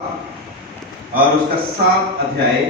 और उसका 7 अध्याय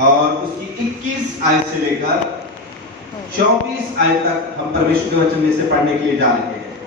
और उसकी 21 आयत से लेकर 24 आयत तक हम परमेश्वर के वचन में से पढ़ने के लिए जा रहे हैं।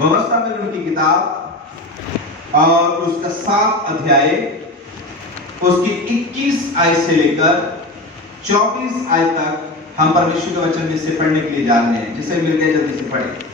व्यवस्था में उनकी किताब और उसका 7 अध्याय उसकी 21 आयत से लेकर 24 आयत तक हम परमेश्वर के वचन में से पढ़ने के लिए जा रहे हैं। जिसे मिल गए जल्दी से पढ़े।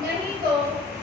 नहीं तो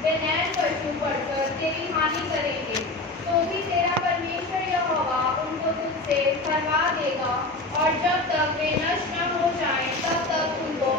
वे नैन पशु पड़कर तेरी हानि करेंगे, तो भी तेरा परमेश्वर यहोवा उनको तुझसे हरवा देगा, और जब तक वे नष्ट न हो जाएं तब तक उनको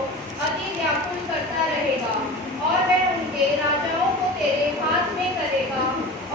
अति व्याकुल करता रहेगा। और वह उनके राजाओं को तेरे हाथ में करेगा,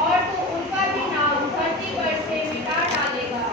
और तू उनका भी नाम धरती पर से मिटा डालेगा।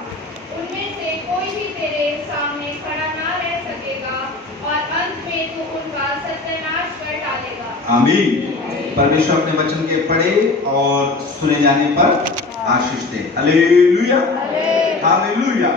उनमें से कोई भी तेरे सामने खड़ा ना रह सकेगा, और अंत में तू उनका सत्यानाश कर डालेगा। आमीन। परमेश्वर अपने वचन के पढ़े और सुने जाने पर आशीष दे। Hallelujah, hallelujah.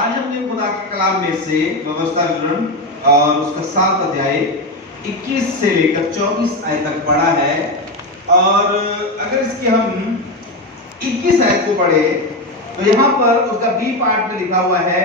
आज हमने खुदा के कलाम में से व्यवस्था विवरण और उसका 7 अध्याय 21 से लेकर 24 आयत तक पढ़ा है। और अगर इसके हम 21 आयत को पढ़े तो यहाँ पर उसका बी पार्ट में लिखा हुआ है,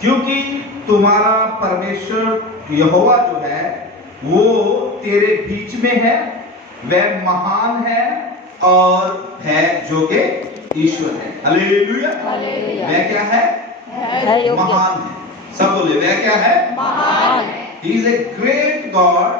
क्योंकि तुम्हारा परमेश्वर यहोवा जो है वो तेरे बीच में है, वह महान है और है जो के ईश्वर है। हालेलुया। वह क्या है? महान है। सब बोले वह क्या है? महान है। He is a great God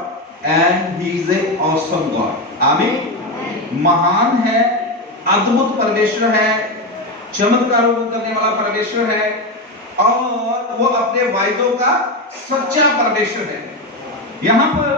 and he is a awesome God. आमीन। महान है, अद्भुत परमेश्वर है, चमत्कारों को करने वाला परमेश्वर है, और वो अपने वायदों का सच्चा परमेश्वर है। यहाँ पर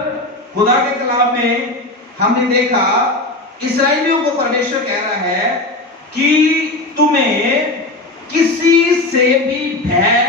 खुदा के कलाम में हमने देखा इस्राएलियों को परमेश्वर कह रहा है कि तुम्हें किसी से भी भय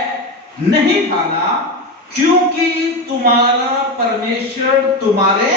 नहीं खाना, क्योंकि तुम्हारा परमेश्वर तुम्हारे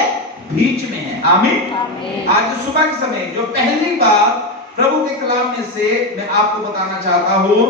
बीच में है। आमीन। आज सुबह के समय जो पहली बात प्रभु के कलाम में से मैं आपको बताना चाहता हूं,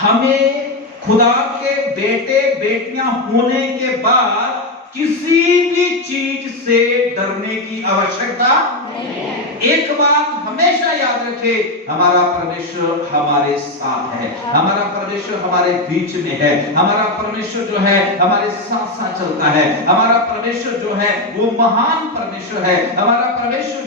हमें खुदा के बेटे बेटियां होने के बाद किसी भी चीज से डरने की आवश्यकता नहीं है। एक बात हमेशा याद रखें, हमारा परमेश्वर हमारे साथ है, हमारा परमेश्वर हमारे बीच में है, हमारा परमेश्वर जो है हमारे साथ साथ चलता है, हमारा परमेश्वर जो है वो महान परमेश्वर है, हमारा परमेश्वर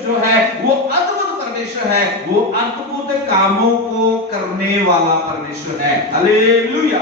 जो है वो अद्भुत परमेश्वर है, वो अद्भुत कामों को करने वाला परमेश्वर है। Hallelujah,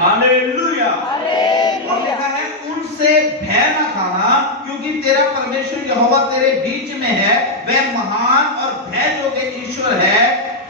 hallelujah. और लिखा है उनसे भय न खाना, क्योंकि तेरा परमेश्वर यहोवा तेरे बीच में है, वह महान और भय योग्य ईश्वर है।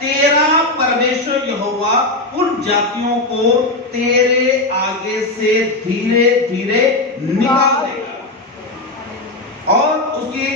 तेरा परमेश्वर यहोवा उन जातियों को तेरे आगे से धीरे धीरे निकाल देगा। और उसकी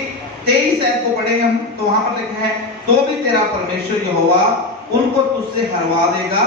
23 आयत को पढ़ेंगे हम, तो वहां पर लिखा है, तो भी तेरा परमेश्वर यहोवा उनको तुझसे हरवा देगा,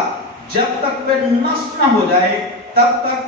जब तक वे नष्ट न हो जाए तब तक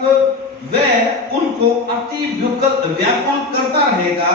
वह उनको अति व्याकुल करता रहेगा,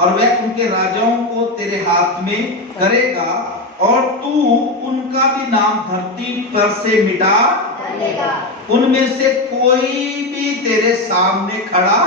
और वह उनके राजाओं को तेरे हाथ में करेगा, और तू उनका भी नाम धरती पर से मिटा देगा। उनमें से कोई भी तेरे सामने खड़ा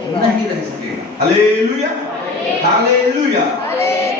नहीं रह सकेगा। Hallelujah, hallelujah,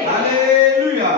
hallelujah.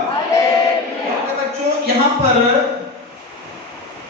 बच्चों, यहाँ पर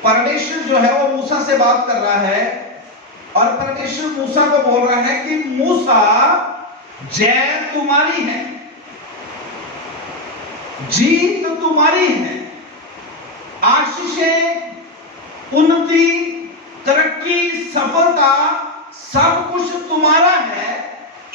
परमेश्वर जो है वो मूसा से बात कर रहा है, और परमेश्वर मूसा को बोल रहा है कि मूसा, जय तुम्हारी है, जीत तुम्हारी है, आशीषें, उन्नति, तरक्की, सफलता सब कुछ तुम्हारा है।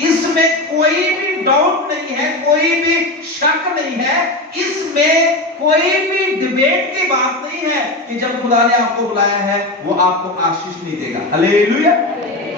इसमें कोई भी डाउट नहीं है, कोई भी शक नहीं है, इसमें कोई भी डिबेट की बात नहीं है कि जब खुदा ने आपको बुलाया है वो आपको आशीष नहीं देगा। Hallelujah,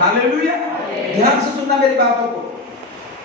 hallelujah. ध्यान से सुनना मेरी बातों को।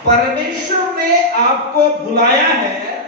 परमेश्वर ने आपको बुलाया है,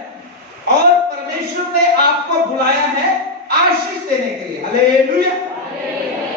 और परमेश्वर ने आपको बुलाया है आशीष देने के लिए। हालेलुया।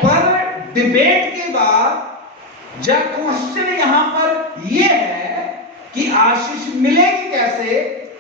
पर डिबेट के बाद जब क्वेश्चन यहां पर यह है कि आशीष मिलेगी कैसे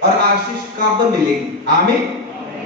और आशीष कब मिलेगी। आमीन,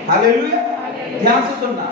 हालेलुया। ध्यान से सुनना,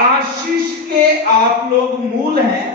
आशीष के आप लोग मूल हैं।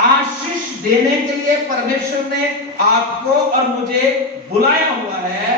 आशीष देने के लिए परमेश्वर ने आपको और मुझे बुलाया हुआ है।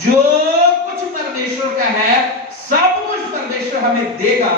जो कुछ परमेश्वर का है सब कुछ परमेश्वर हमें देगा,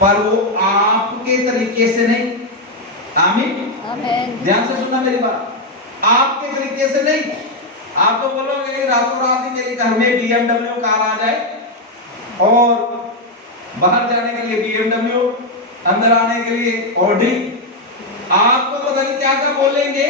पर वो आपके तरीके से नहीं। आमीन, ध्यान से सुनना मेरी बात, आपके तरीके से नहीं। आप तो बोलोगे रातों रात ही मेरे घर में BMW कार आ जाए और बाहर जाने के लिए BMW, अंदर आने के लिए ऑडी, आपको पता नहीं क्या क्या बोलेंगे।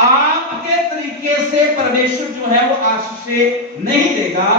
आपके तरीके से परमेश्वर जो है वो आशीष नहीं देगा।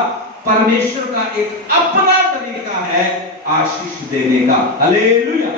परमेश्वर का एक अपना तरीका है आशीष देने का। Hallelujah,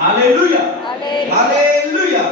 hallelujah, hallelujah.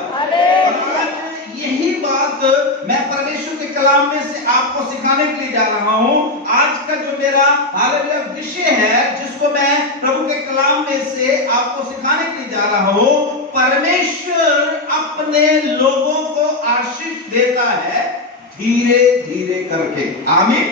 और आज यही बात मैं परमेश्वर के कलाम में से आपको सिखाने के लिए जा रहा हूं। आज का जो मेरा हालेलुया विषय है, जिसको मैं प्रभु के कलाम में से आपको सिखाने के लिए जा रहा हूं, परमेश्वर अपने लोगों को आशीष देता है धीरे धीरे करके। आमीन।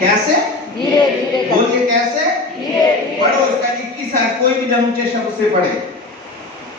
कैसे? धीरे धीरे। बोलिए कैसे? धीरे धीरे। पढ़ो इसका 21 है, कोई भी ऊंचे शब्द से पढ़े।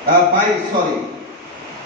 भाई सॉरी,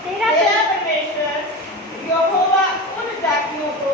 तेरा परमेश्वर यहोवा उन जातियों को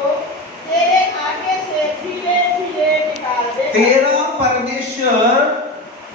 तेरे आगे से धीरे धीरे निकाल देगा। तेरा परमेश्वर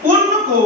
उनको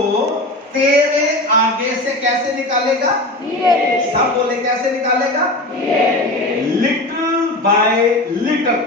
तेरे आगे से कैसे निकालेगा? धीरे धीरे। सब बोले कैसे निकालेगा? धीरे धीरे। Little bye little.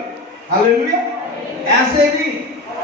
हालेलुया। ऐसे भी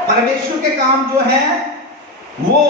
परमेश्वर के काम जो है वो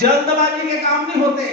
जल्दबाजी के काम नहीं होते।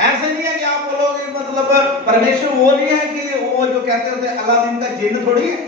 ऐसे नहीं है कि आप बोलोगे मतलब परमेश्वर वो नहीं है कि वो जो कहते होते अलादीन का जिन्न थोड़ी है।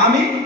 आमीन।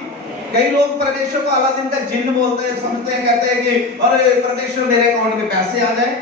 कई लोग परमेश्वर को अलादीन का जिन्न बोलते हैं, समझते हैं, कहते हैं कि अरे परमेश्वर मेरे अकाउंट में पैसे आ जाए,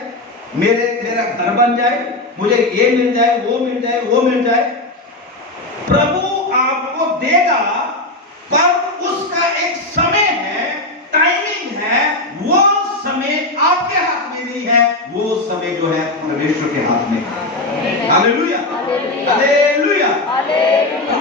मेरा घर बन जाए, मुझे ये मिल जाए, वो मिल जाए, वो मिल जाए। प्रभु आपको देगा, पर उसका एक समय है, टाइमिंग है। वो समय आपके हाथ में नहीं है, वो समय जो है परमेश्वर के हाथ में है। Hallelujah, hallelujah.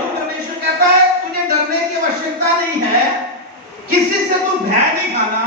परमेश्वर कहता है तुझे डरने की आवश्यकता नहीं है, किसी से तू भय नहीं खाना,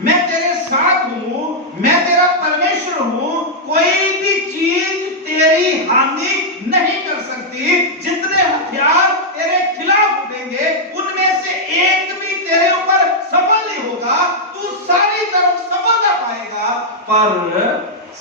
मैं तेरे साथ हूं, मैं तेरा परमेश्वर हूं। कोई भी चीज तेरी हानि नहीं कर सकती। जितने हथियार तेरे खिलाफ उठेंगे उनमें से एक भी तेरे ऊपर सफल नहीं होगा। तू सारी तरफ सफलता पाएगा, पर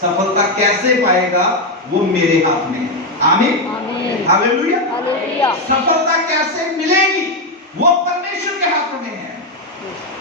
सफलता कैसे पाएगा वो मेरे हाथ में है। आमीन, हालेलुया। सफलता कैसे मिलेगी वो परमेश्वर के हाथ में है।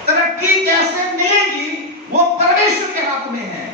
तरक्की कैसे मिलेगी वो परमेश्वर के हाथ में है।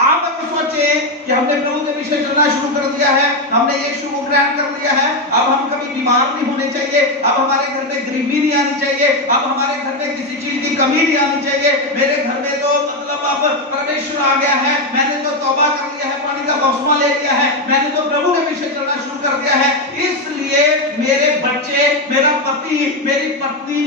आप अगर सोचे कि हमने प्रभु के विषय चलना शुरू कर दिया है, हमने यीशु को ग्रहण कर लिया है, अब हम कभी बीमार नहीं होने चाहिए, अब हमारे घर में गरीबी नहीं आनी चाहिए, अब हमारे घर में किसी चीज की कमी नहीं आनी चाहिए, मेरे घर में तो मतलब अब परमेश्वर आ गया है, मैंने तो तौबा कर लिया है, पानी का बपतिस्मा ले लिया है, मैंने तो प्रभु के विषय चलना शुरू कर दिया है, इसलिए मेरे बच्चे, मेरा पति, मेरी पत्नी,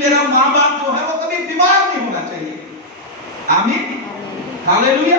मेरा माँ बाप जो है वो कभी बीमार नहीं होना चाहिए। आमीन, हालेलुया।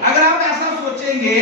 अगर आप ऐसा सोचेंगे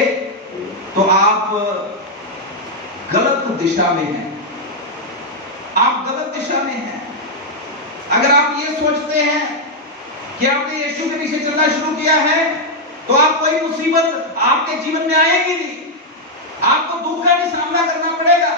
तो आप गलत दिशा में हैं, आप गलत दिशा में हैं। अगर आप ये सोचते हैं कि आपने यीशु के पीछे चलना शुरू किया है तो आप कोई मुसीबत आपके जीवन में आएगी नहीं, आपको दुख का भी सामना करना पड़ेगा,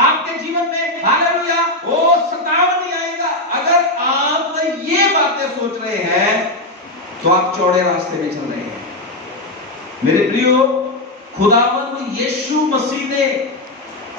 आपके जीवन में हालेलुया वो सताव नहीं आएगा। अगर आप ये बातें सोच रहे हैं तो आप चौड़े रास्ते में चल रहे हैं। मेरे प्रियो, खुदावंद यीशु मसीह ने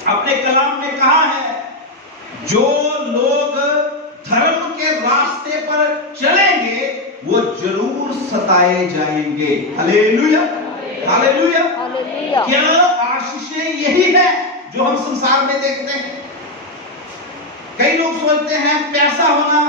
अपने कलाम में कहा है, जो लोग धर्म के रास्ते पर चलेंगे वो जरूर सताए जाएंगे। Hallelujah, hallelujah. क्या आशीषें यही है जो हम संसार में देखते हैं? कई लोग सोचते हैं पैसा होना,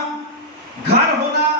घर होना,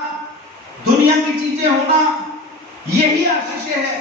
दुनिया की चीजें होना यही आशीष है।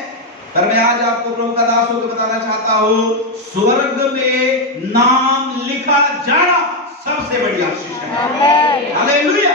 पर मैं आज आपको प्रभु का दास होकर बताना चाहता हूं, स्वर्ग में नाम लिखा जाना सबसे बड़ी आशीष है। हालेलुया।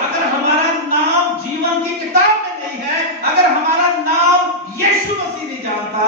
अगर हमारा नाम जीवन की किताब में नहीं है, अगर हमारा नाम यीशु मसीह नहीं जानता,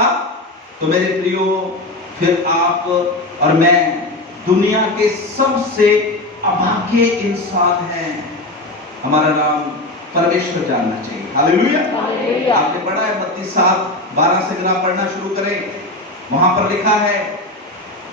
तो मेरे प्रियो, फिर आप और मैं दुनिया के सबसे अभागे इंसान हैं। हमारा नाम परमेश्वर जानना चाहिए। हालेलुया। आपने पढ़ा है मत्ती 7:12 से अगर आप पढ़ना शुरू करें, वहां पर लिखा है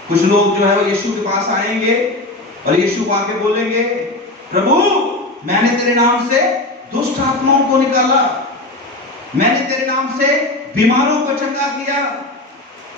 कुछ लोग जो है वो यीशु के पास आएंगे और यीशु को आके बोलेंगे, प्रभु मैंने तेरे नाम से दुष्ट आत्माओं को निकाला, मैंने तेरे नाम से बीमारों को चंगा किया,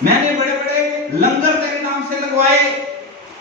मैंने बड़े बड़े लंगर तेरे नाम से लगवाए,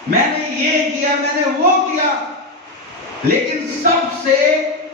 मैंने ये किया, मैंने वो किया। लेकिन सबसे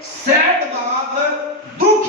सैड बात, दुख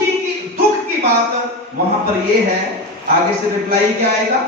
की बात वहां पर ये है, आगे से रिप्लाई क्या आएगा?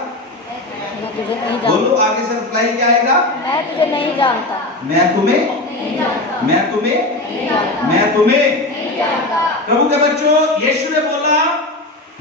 बोलो, आगे से रिप्लाई क्या आएगा? मैं तुझे नहीं जानता। मैं तुम्हें नहीं जानता। मैं तुम्हें नहीं जानता। मैं तुम्हें नहीं जानता। प्रभु के बच्चों, यीशु ने बोला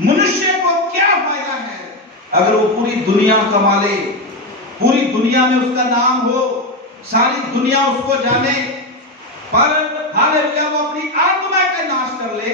मनुष्य को क्या फायदा है अगर वो पूरी दुनिया कमा ले, पूरी दुनिया में उसका नाम हो, सारी दुनिया उसको जाने, पर हालेलुया वो अपनी आत्मा का नाश कर ले,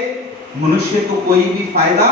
मनुष्य को कोई भी फायदा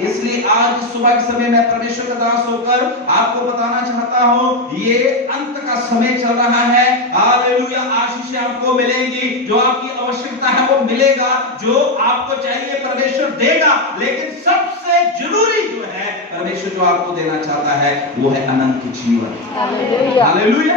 इसलिए आज सुबह के समय मैं परमेश्वर का दास होकर आपको बताना चाहता हूं, ये अंत का समय चल रहा है। हालेलुया। आशीष आपको मिलेगी, जो आपकी आवश्यकता है वो मिलेगा, जो आपको चाहिए परमेश्वर देगा, लेकिन सबसे जरूरी जो है परमेश्वर जो आपको देना चाहता है वो है अनंत जीवन। हालेलुया।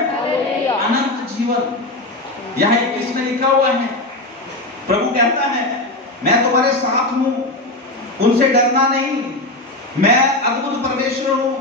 अनंत जीवन। यहाँ 21 में लिखा हुआ है, प्रभु कहता है मैं तुम्हारे साथ हूं, उनसे डरना नहीं, मैं अद्भुत परमेश्वर हूं,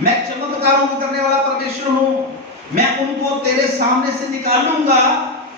मैं चमत्कारों को करने वाला परमेश्वर हूं, मैं उनको तेरे सामने से निकालूंगा।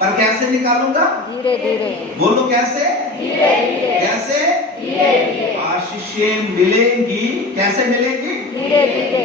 पर कैसे निकालूंगा? धीरे धीरे। बोलो कैसे? धीरे धीरे। कैसे? धीरे धीरे। आशीषें मिलेंगी, कैसे मिलेंगी? धीरे धीरे।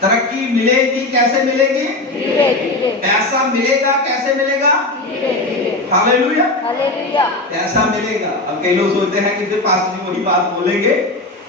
तरक्की मिलेगी, कैसे मिलेगी? धीरे धीरे। पैसा मिलेगा, कैसे मिलेगा? धीरे धीरे। हालेलुया। हालेलुया। पैसा मिलेगा। अब कई लोग सोचते हैं कि फिर पास्टर जी वही बात बोलेंगे,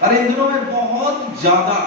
और इन दिनों में बहुत ज्यादा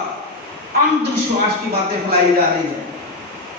अंधविश्वास की बातें फैलाई जा रही है,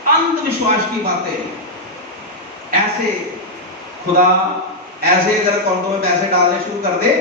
अंधविश्वास की बातें। ऐसे खुदा ऐसे अगर अकाउंटों में पैसे डालने शुरू कर दे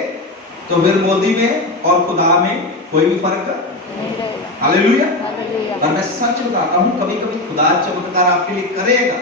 तो फिर मोदी में और खुदा में कोई भी फर्क नहीं रहेगा। हालेलुया। हालेलुया। और मैं सच बताता हूं, कभी कभी खुदा चमत्कार आपके लिए करेगा,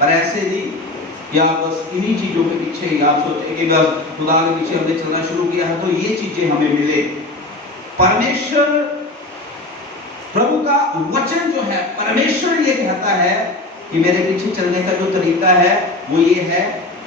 पर ऐसे नहीं कि आप बस इन्हीं चीजों के पीछे ही आप सोचें कि बस खुदा के पीछे हमने चलना शुरू किया है तो ये चीजें हमें मिले। परमेश्वर, प्रभु का वचन जो है, परमेश्वर ये कहता है कि मेरे पीछे चलने का जो तरीका है वो ये है,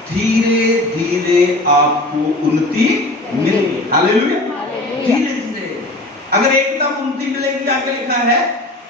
धीरे धीरे आपको उन्नति मिलेगी। हालेलुया। धीरे धीरे। अगर एकदम उन्नति मिलेगी, आगे लिखा है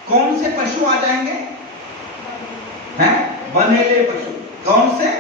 कौन से पशु आ जाएंगे? हैं? बनेले पशु। कौन से?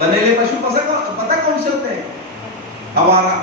बनेले पशु। पता कौन से होते हैं? आवारा,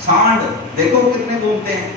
सांड, देखो कितने घूमते हैं।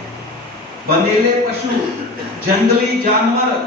बनेले पशु, जंगली जानवर,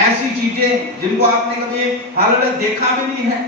ऐसी चीजें जिनको आपने कभी हालेलुया देखा भी नहीं है।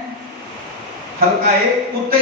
हल्काए कुत्ते,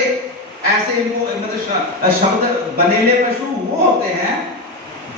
ऐसे इनको मतलब शब्द बनेले पशु वो होते हैं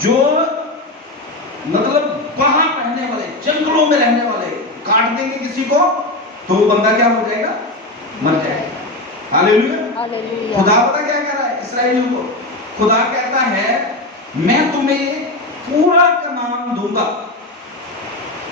जो मतलब बाहर रहने वाले, जंगलों में रहने वाले, काट देंगे किसी को तो वो बंदा क्या हो जाएगा? मर जाएगा। हालेलुया। खुदा पता क्या कह रहा है इस्राएलियों को? खुदा कहता है मैं तुम्हें पूरा कनान दूंगा,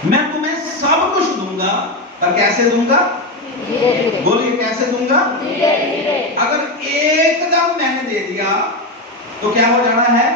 मैं तुम्हें सब कुछ दूंगा, पर कैसे दूंगा? धीरे धीरे। बोलिए कैसे दूंगा? धीरे धीरे। अगर एकदम मैंने दे दिया तो क्या हो जाना है?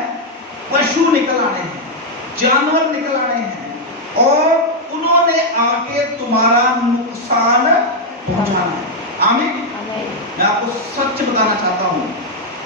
पशु निकल आने हैं, जानवर निकल आने हैं और उन्होंने आके तुम्हारा नुकसान पहुंचाना है। आमीन। मैं आपको सच बताना चाहता हूं,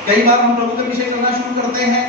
कई बार हम प्रभु के पीछे करना शुरू करते हैं,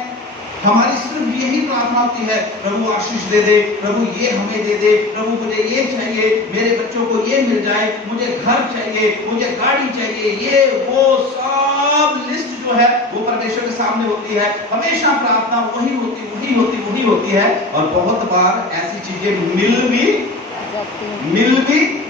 हमारी सिर्फ यही प्रार्थना होती है, प्रभु आशीष दे दे, प्रभु ये हमें दे दे, प्रभु मुझे ये चाहिए, मेरे बच्चों को ये मिल जाए, मुझे घर चाहिए, मुझे गाड़ी चाहिए, ये वो सब लिस्ट जो है वो परमेश्वर के सामने होती है। हमेशा प्रार्थना वही होती है और बहुत बार ऐसी चीजें मिल भी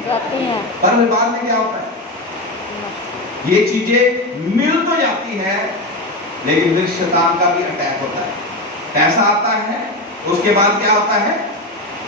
जाती हैं, पर बाद में क्या होता है? ये चीजें मिल तो जाती है लेकिन फिर शैतान का भी अटैक होता है। पैसा आता है, उसके बाद क्या होता है?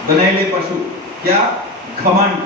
बनेले पशु, क्या? घमंड।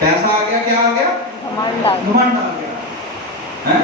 पैसा आ गया, क्या आ गया? घमंड आ गया। हैं?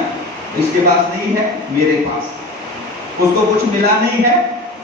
इसके पास नहीं है, मेरे पास। उसको कुछ मिला नहीं है,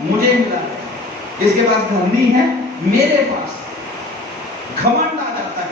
मुझे मिला है। इसके पास घर नहीं है, मेरे पास। घमंड आ जाता है,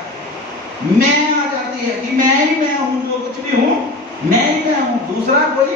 मैं आ जाती है कि मैं ही मैं हूं, जो कुछ भी हूं मैं ही मैं हूं, दूसरा कोई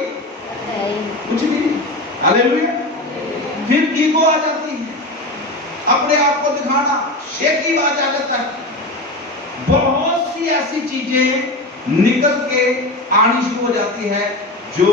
कुछ भी नहीं। हालेलुया। फिर ईगो आ जाती है, अपने आप को दिखाना, शेखी बात आ जाता है। बहुत सी ऐसी चीजें निकल के आनी शुरू हो जाती है जो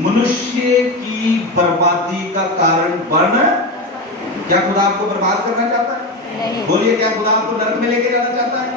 मनुष्य की बर्बादी का कारण बन। क्या खुदा आपको बर्बाद करना चाहता है? बोलिए, क्या खुदा आपको नरक में लेके जाना चाहता है?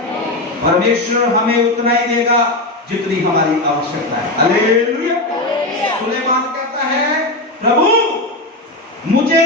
परमेश्वर हमें उतना ही देगा जितनी हमारी आवश्यकता है। हालेलुया। सुलेमान कहता है, प्रभु मुझे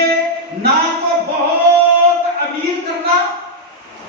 ना तो बहुत अमीर करना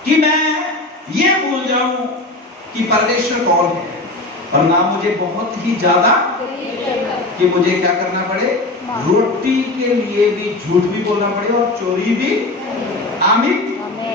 कि मैं ये भूल जाऊं कि परमेश्वर कौन है, और ना मुझे बहुत ही ज्यादा कि मुझे क्या करना पड़े, रोटी के लिए भी झूठ भी बोलना पड़े और चोरी भी। आमीन।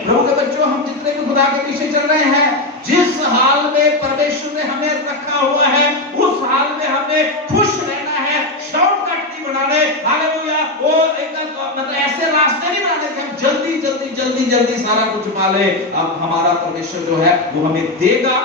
प्रभु के बच्चों, हम जितने भी खुदा के पीछे चल रहे हैं, जिस हाल में परमेश्वर ने हमें रखा हुआ है, उस हाल में हमें खुश रहना है, शॉर्टकट नहीं बनाने। हालेलुया। वो एक मतलब ऐसे रास्ते नहीं बनाने कि हम जल्दी जल्दी जल्दी जल्दी सारा कुछ पा ले। अब हमारा परमेश्वर जो है वो हमें देगा,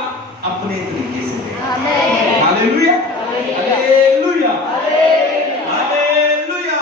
अपने तरीके से देगा। हालेलुया। हालेलुया। हालेलुया। हालेलुया।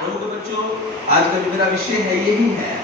प्रभु के बच्चों, आज का जो मेरा विषय है यही है,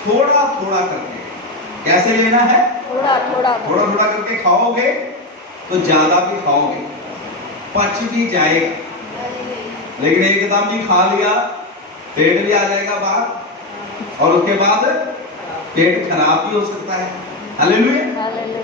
थोड़ा थोड़ा करके। कैसे लेना है? थोड़ा थोड़ा थोड़ा करके खाओगे तो ज्यादा भी खाओगे, पच भी जाएगा। लेकिन एकदम जी खा लिया, पेट भी आ जाएगा बाहर, और उसके बाद पेट खराब भी हो सकता है। हालेलुया।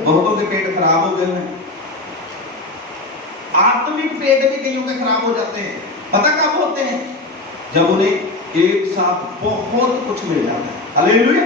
बहुतों के पेट खराब हो गए हैं, आत्मिक पेट भी कईयों के खराब हो जाते हैं। पता कब होते हैं? जब उन्हें एक साथ बहुत कुछ मिल जाता है। हालेलुया।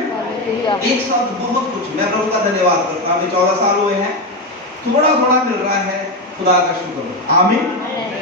एक साथ बहुत कुछ। मैं प्रभु का धन्यवाद करता हूं, 14 साल हुए हैं, थोड़ा थोड़ा मिल रहा है, खुदा का शुक्र। आमीन।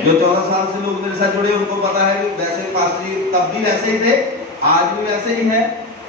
जो 14 साल से लोग मेरे साथ जुड़े उनको पता है कि वैसे पास्टर जी तब भी वैसे ही थे, आज भी वैसे ही है।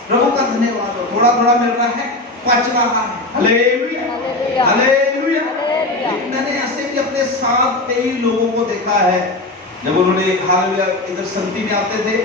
प्रभु का धन्यवाद हो, थोड़ा थोड़ा मिल रहा है, पच रहा है। हालेलुया। हालेलुया। मैंने ऐसे भी अपने साथ कई लोगों को देखा है, जब उन्होंने हालेलुया इधर संगति में आते थे,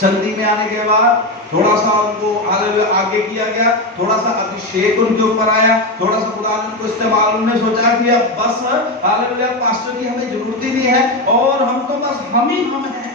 संगति में आने के बाद थोड़ा सा उनको हालेलुया आगे किया गया, थोड़ा सा अभिषेक उनके ऊपर आया, थोड़ा सा खुदा ने उनको इस्तेमाल, उन्होंने सोचा कि अब बस हालेलुया पास्टर की हमें जरूरत ही नहीं है, और हम तो बस हम ही हम हैं।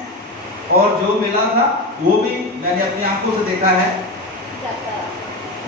और जो मिला था वो भी मैंने अपनी आंखों से देखा है,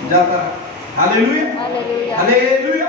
जाता रहा। हालेलुया। हालेलुया।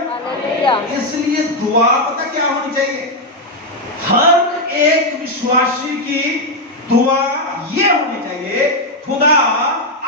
इसलिए दुआ पता क्या होनी चाहिए? हर एक विश्वासी की दुआ ये होनी चाहिए, खुदा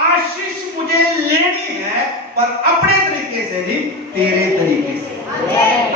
आशीष मुझे लेनी है, पर अपने तरीके से नहीं, तेरे तरीके से।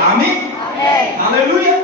आमीन। हालेलुया।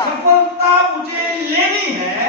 सफलता मुझे लेनी है,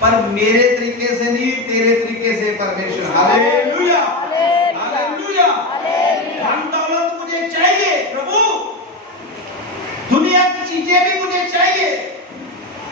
पर मेरे तरीके से नहीं, तेरे तरीके से परमेश्वर। हालेलुया। हालेलुया। धन दौलत मुझे चाहिए प्रभु, दुनिया की चीजें भी मुझे चाहिए,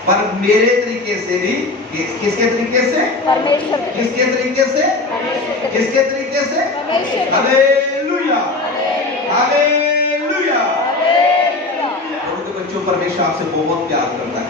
पर मेरे तरीके से नहीं। किसके तरीके से? परमेश्वर। किसके तरीके से? किसके तरीके से? हालेलुया। हालेलुया। प्रभु के बच्चों, परमेश्वर आपसे बहुत प्यार करता है,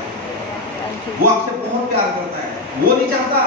वो आपसे बहुत प्यार करता है। वो नहीं चाहता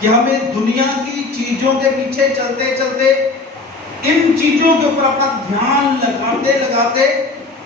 कि हमें दुनिया की चीजों के पीछे चलते चलते, इन चीजों के ऊपर अपना ध्यान लगाते लगाते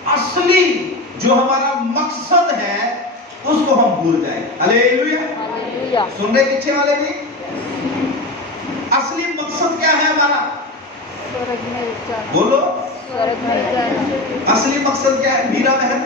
असली जो हमारा मकसद है उसको हम भूल जाए। हालेलुया। सुन रहे पीछे वाले भी? असली मकसद क्या है हमारा? बोलो। असली मकसद क्या है? मीरा बहन,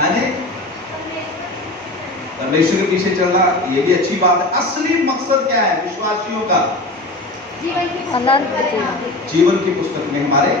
हाँ जी, परमेश्वर के पीछे चलना ये भी अच्छी बात है। असली मकसद क्या है विश्वासियों का? जीवन की पुस्तक में हमारे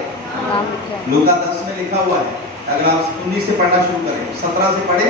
लूका 10 में लिखा हुआ है। अगर आप 19 से पढ़ना शुरू करें, 17 से पढ़े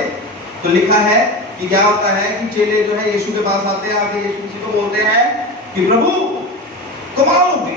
तो लिखा है कि क्या होता है कि चेले जो है यीशु के पास आते हैं, आगे यीशु जी को बोलते हैं कि प्रभु कमाल हो गई,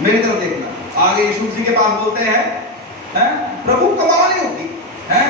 मेरी तरफ देखना। आगे यीशु जी के पास बोलते हैं प्रभु कमाल ही होगी है,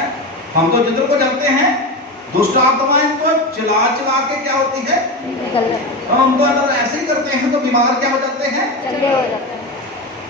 हम तो जिधर को जाते हैं दुष्ट आत्माएं तो चिल्ला चिल्ला के क्या होती है, निकल जाते हम तो अगर ऐसे ही करते हैं तो बीमार क्या हो जाते हैं। चंगे हो जाते हैं।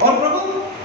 और प्रभु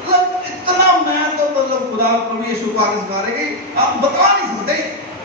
मतलब इतना मैं तो मतलब खुदा प्रभु यीशु को आगे सिखा रहे कि आप बता नहीं सकते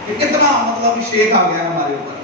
कि कितना मतलब अभिषेक आ गया है हमारे ऊपर।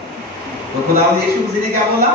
तो खुदा यीशु मसीह ने क्या बोला,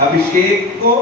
अभिषेक को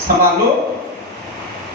संभालो,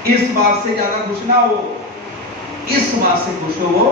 इस बात से ज्यादा खुश ना हो, इस बात से खुश हो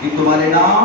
कि तुम्हारे नाम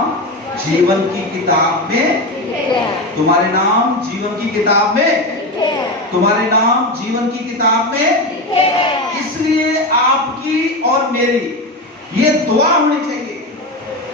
जीवन की किताब में, लिखे हैं, तुम्हारे नाम जीवन की किताब में, लिखे हैं, तुम्हारे नाम जीवन की किताब में। लिखे हैं। इसलिए आपकी और मेरी ये दुआ होनी चाहिए,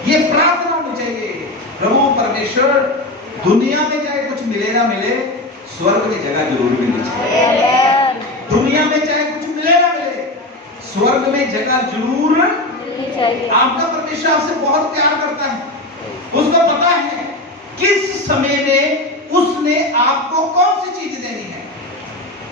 ये प्रार्थना होनी चाहिए, प्रभु परमेश्वर दुनिया में चाहे कुछ मिले ना मिले, स्वर्ग में जगह जरूर मिलनी चाहिए। आमेन। दुनिया में चाहे कुछ मिले ना मिले, स्वर्ग में जगह जरूर। मिलनी चाहिए। आपका परमेश्वर आपसे बहुत प्यार करता है, उसको पता है किस समय में उसने आपको कौन सी चीज देनी है,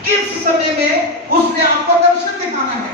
किस समय में उसने आपको दर्शन दिखाना है,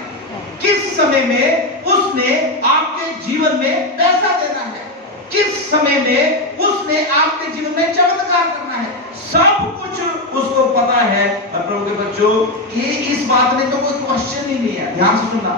किस समय में उसने आपके जीवन में पैसा देना है, किस समय में उसने आपके जीवन में चमत्कार करना है, सब कुछ उसको पता है। और प्रभु के बच्चों, ये इस बात में तो कोई क्वेश्चन ही नहीं है, ध्यान से सुनना,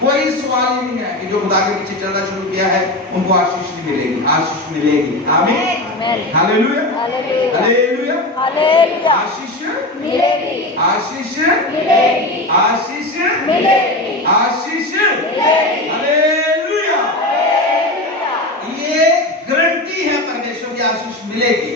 कोई सवाल ही नहीं है कि जो खुदा के पीछे चलना शुरू किया है उनको आशीष मिलेगी, आशीष मिलेगी। आमीन, amen. Hallelujah, hallelujah, hallelujah, hallelujah. आशीष मिलेगी, आशीष मिलेगी, आशीष मिलेगी, आशीष मिलेगी। हालेलुया। हालेलुया। ये गारंटी है परमेश्वर की आशीष मिलेगी।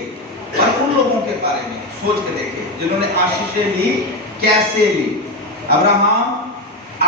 और उन लोगों के बारे में सोच के देखें जिन्होंने आशीषें ली, कैसे ली। अब्राहम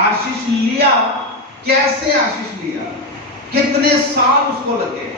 आशीष लिया, कैसे आशीष लिया, कितने साल उसको लगे,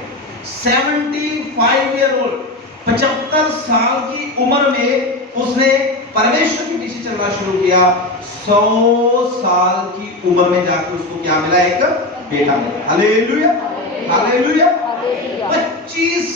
75 ईयर ओल्ड, 75 साल की उम्र में उसने परमेश्वर के पीछे चलना शुरू किया। 100 साल की उम्र में जाकर उसको क्या मिला, एक बेटा मिला। Hallelujah, hallelujah. हालेलुया। 25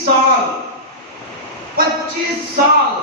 साल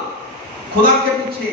खुदा के पीछे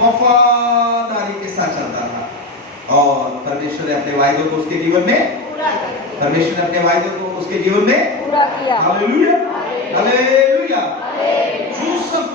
वफादारी के साथ चलता था, और परमेश्वर ने अपने वायदों को उसके जीवन में पूरा कर दिया। परमेश्वर ने अपने वायदों को उसके जीवन में पूरा किया। Hallelujah, hallelujah. हालेलुया। यूसुफ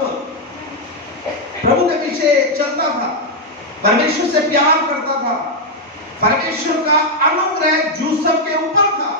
प्रभु के पीछे चलता था, परमेश्वर से प्यार करता था, परमेश्वर का अनुग्रह यूसुफ के ऊपर था।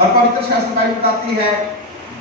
और पवित्र शास्त्र बाइबल बताती है,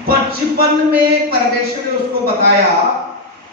बचपन में परमेश्वर ने उसको बताया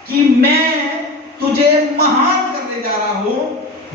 कि मैं तुझे महान करने जा रहा हूं,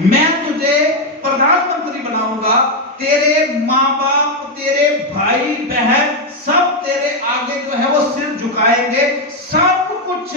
मैं तुझे प्रधानमंत्री बनाऊंगा, तेरे माँ बाप, तेरे भाई बहन सब तेरे आगे जो है वो सिर झुकाएंगे। सब कुछ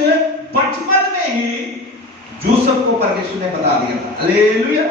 बचपन में ही यूसुफ को परमेश्वर ने बता दिया था। Hallelujah,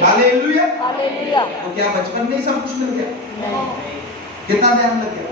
hallelujah. हालेलुया। तो क्या बचपन में ही सब कुछ मिल गया? नहीं। कितना ध्यान लग गया?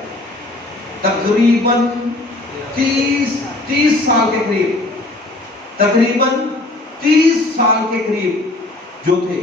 तकरीबन 30 साल के करीब, तकरीबन 30 साल के करीब जो थे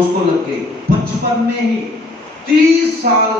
उसको लग गए बचपन में ही। 30 साल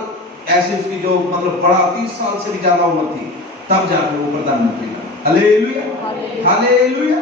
ऐसे उसकी जो मतलब बड़ा 30 साल से भी ज्यादा उम्र थी, तब जाकर वो प्रधानमंत्री बना। Hallelujah, hallelujah,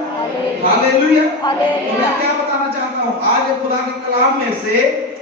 hallelujah. मैं क्या बताना चाहता हूँ आज खुदा के कलाम में से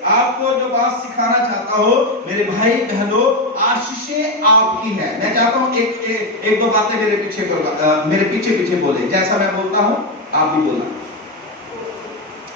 आपको जो बात सिखाना चाहता हूँ, मेरे भाई बहनों, आशीषें आपकी है। मैं चाहता हूँ एक दो बातें मेरे पीछे बोले, जैसा मैं बोलता हूँ आप भी बोलना।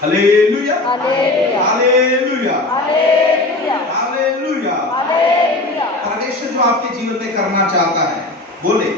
Hallelujah, hallelujah, hallelujah, hallelujah, hallelujah. Hallelujah. परमेश्वर जो आपके जीवन में करना चाहता है, बोले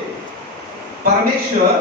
परमेश्वर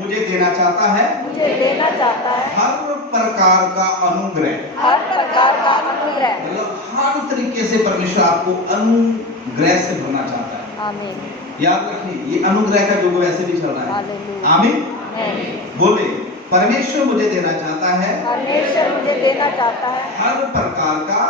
मुझे देना चाहता है, मुझे देना चाहता है हर प्रकार का अनुग्रह। हर प्रकार का अनुग्रह। मतलब हर तरीके से परमेश्वर आपको अनुग्रह से भरना चाहता है। आमीन। याद रखिए, ये अनुग्रह का युग वैसे भी चल रहा है। हालेलुया। आमीन। आमीन। बोले परमेश्वर मुझे देना चाहता है, परमेश्वर मुझे देना चाहता है हर प्रकार का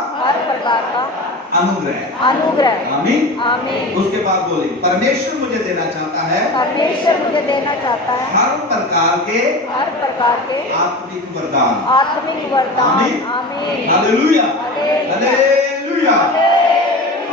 अनुग्रह। अनुग्रह। आमीन। आमीन। उसके बाद बोले परमेश्वर मुझे देना चाहता है, परमेश्वर मुझे देना चाहता है हर प्रकार के आत्मिक वरदान। आत्मिक वरदान। आमीन। आमीन। Hallelujah, hallelujah. हालेलुया। हालेलुया।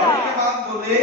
और उसके बाद बोले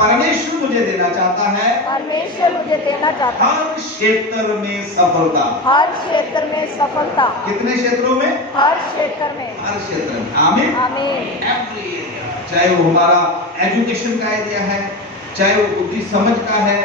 परमेश्वर मुझे देना चाहता है परमेश्वर मुझे देना चाहता है हर क्षेत्र में सफलता। हर क्षेत्र में सफलता। कितने क्षेत्रों में? हर क्षेत्र में। हर क्षेत्र में। आमीन। आमीन। एवरी एरिया, चाहे वो हमारा एजुकेशन का एरिया है, चाहे वो बुद्धि समझ का है,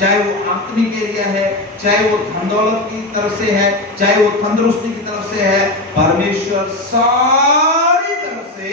चाहे वो आत्मिक एरिया है, चाहे वो धन दौलत की तरफ से है, चाहे वो तंदुरुस्ती की तरफ से है, परमेश्वर सारी तरफ से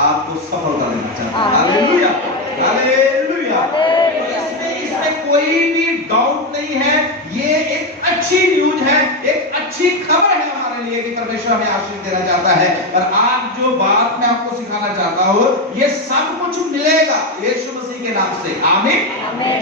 आपको सफलता देना चाहता है। Hallelujah, hallelujah. इसमें कोई भी डाउट नहीं है। ये एक अच्छी न्यूज है, एक अच्छी खबर है हमारे लिए कि परमेश्वर हमें आशीष देना चाहता है। और आज जो बात मैं आपको सिखाना चाहता हूँ, ये सब कुछ मिलेगा यीशु मसीह के नाम से। आमीन।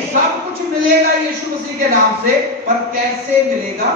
सब कुछ मिलेगा यीशु मसीह के नाम से, पर कैसे मिलेगा?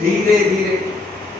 धीरे धीरे।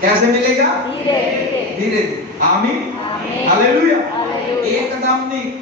कैसे मिलेगा? धीरे धीरे। धीरे धीरे। आमीन, हालेलुया। एकदम नहीं,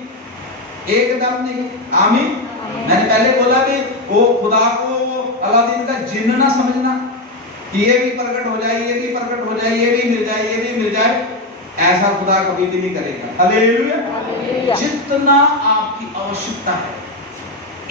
एकदम नहीं। आमीन। मैंने पहले बोला भी वो खुदा को अलादीन का जिन्न ना समझना कि ये भी प्रकट हो जाए, ये भी प्रकट हो जाए, ये भी मिल जाए, ये भी मिल जाए। ऐसा खुदा कभी भी नहीं करेगा। हालेलुया। जितना आपकी आवश्यकता है,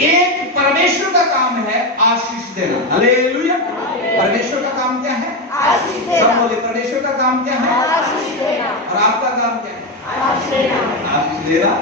एक परमेश्वर का काम है आशीष देना। हालेलुया। परमेश्वर का काम क्या है? आशीष देना। सब बोले परमेश्वर का काम क्या है? आशीष देना। और आपका काम क्या है? आशीष देना। आशीष देना।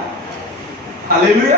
हालेलुया।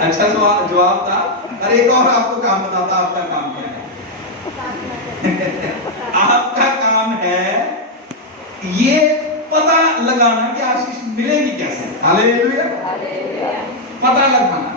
अच्छा जवाब था। और एक और आपको काम बताता, आपका काम क्या है? आपका काम है ये पता लगाना कि आशीष मिलेगी कैसे। हालेलुया। पता लगाना।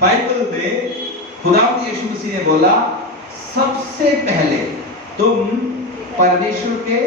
बाइबल में खुदावंद यीशु मसीह ने बोला, सबसे पहले तुम परमेश्वर के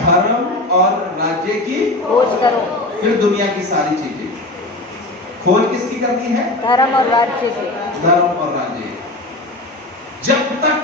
धर्म और राज्य की खोज करो, फिर दुनिया की सारी चीजें। खोज किसकी करनी है? धर्म और राज्य की। धर्म और राज्य। जब तक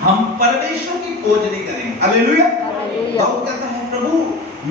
हम परमेश्वर की खोज नहीं करेंगे। हालेलुया। दाऊद कहता है, प्रभु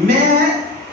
मैं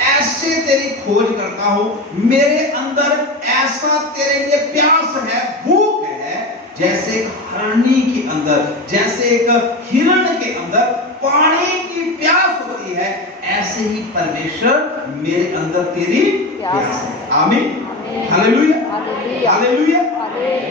ऐसे तेरी खोज करता हूं, मेरे अंदर ऐसा तेरे लिए प्यास है, भूख है, जैसे एक हरणी के अंदर, जैसे एक हिरण के अंदर पानी की प्यास होती है, ऐसे ही परमेश्वर मेरे अंदर तेरी प्यास है। आमीन, हालेलुया, हालेलुया।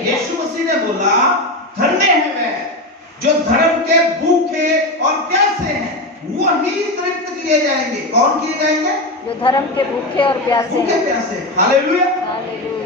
यीशु मसीह ने बोला, धन्य है वह जो धर्म के भूखे और प्यासे हैं, वही तृप्त किए जाएंगे। कौन किए जाएंगे? जो धर्म के भूखे और प्यासे भूखे हैं। प्यासे। हालेलुया।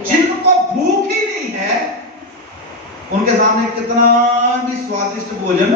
जिनको भूख ही नहीं है, उनके सामने कितना भी स्वादिष्ट भोजन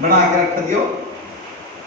बना के रख दियो,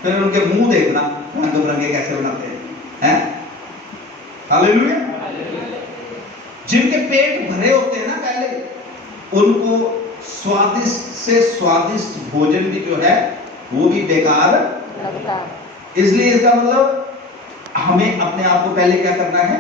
फिर उनके मुंह देखना रंग बिरंगे कैसे बनाते हैं। हालेलुया। जिनके पेट भरे होते हैं ना पहले, उनको स्वादिष्ट से स्वादिष्ट भोजन भी जो है वो भी बेकार लगता है। इसलिए इसका मतलब हमें अपने आप को पहले क्या करना है?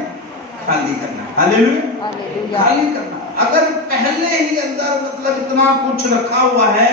खाली करना है। हालेलुया। खाली करना। अगर पहले ही अंदर मतलब इतना कुछ रखा हुआ है,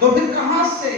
तो फिर कहां से?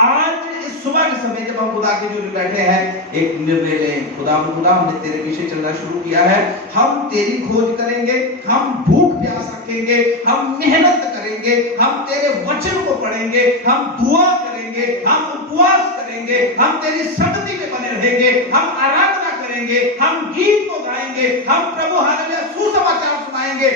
आज इस सुबह के समय जब हम खुदा के जो बैठे हैं, एक निर्णय लें, खुदा हमने तेरे पीछे चलना शुरू किया है, हम तेरी खोज करेंगे, हम भूख प्यास रखेंगे, हम मेहनत करेंगे, हम तेरे वचन को पढ़ेंगे, हम दुआ करेंगे, हम उपवास करेंगे, हम तेरी संगति में बने रहेंगे, हम आराधना करेंगे, हम गीत को गाएंगे, हम प्रभु हालेलुया सुसमाचार सुनाएंगे,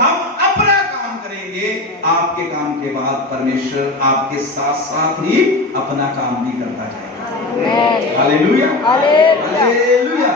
हम अपना काम करेंगे। आपके काम के बाद परमेश्वर आपके साथ साथ ही अपना काम भी करता जाएगा। Hallelujah, hallelujah.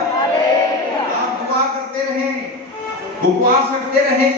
आप दुआ करते रहें, उपवास रखते रहें,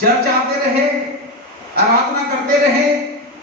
चर्च आते रहें, आराधना करते रहें,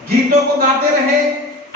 गीतों को गाते रहें,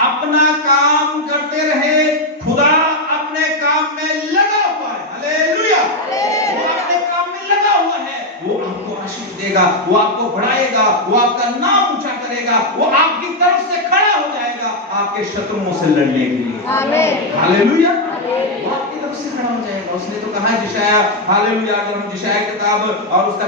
अपना काम करते रहें। खुदा अपने काम में लगा हुआ है। हालेलुया। वो अपने काम में लगा हुआ है। वो आपको आशीष देगा, वो आपको बढ़ाएगा, वो आपका नाम ऊंचा करेगा, वो आपकी तरफ से खड़ा हो जाएगा आपके शत्रुओं से लड़ने के लिए। आमीन। हालेलुया। वो आपकी तरफ से खड़ा हो जाएगा। उसने तो कहा जिशाया, हालेलुया, अगर हम जिशाया किताब और उसका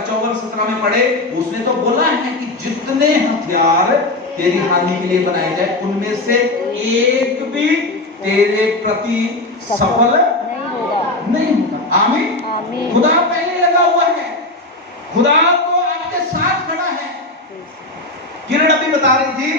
14-17 में पढ़े, उसने तो बोला है कि जितने हथियार तेरी हानि के लिए बनाए जाए, उनमें से एक भी तेरे प्रति सफल नहीं होगा। आमीन। खुदा पहले लगा हुआ है, खुदा तो आपके साथ खड़ा है। किरण अभी बता रही थी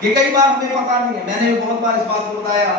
कि कई बार हमें पता नहीं है, मैंने बहुत बार इस बात को बताया,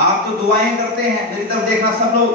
आप जो दुआएं करते हैं, मेरी तरफ देखना सब लोग,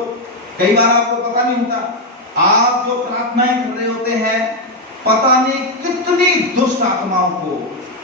कई बार आपको पता नहीं होता आप जो प्रार्थनाएं कर रहे होते हैं, पता नहीं कितनी दुष्ट आत्माओं को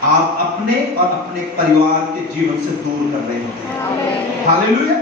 आप अपने और अपने परिवार के जीवन से दूर कर रहे होते हैं। हालेलुया।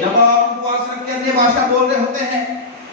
जब आप उपवास रख के अन्य भाषा बोल रहे होते हैं,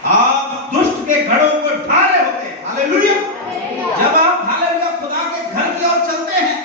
आप दुष्ट के घड़ों को ढा रहे होते हैं। हालेलुया। जब आप हालेलुया खुदा के घर की ओर चलते हैं,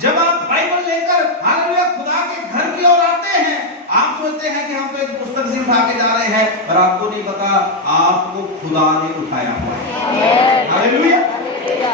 जब आप बाइबल लेकर हालेलुया खुदा के घर की ओर आते हैं, आप सोचते हैं कि हम तो एक पुस्तक से उठा के जा रहे हैं, पर आपको नहीं पता आपको खुदा ने उठाया हुआ है। हालेलुया।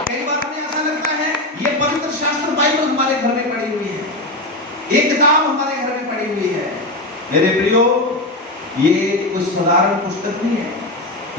कई बार हमें ऐसा लगता है ये पवित्र शास्त्र बाइबल हमारे घर में पड़ी हुई है, एक किताब हमारे घर में पड़ी हुई है। मेरे प्रियो, ये कोई साधारण पुस्तक नहीं है।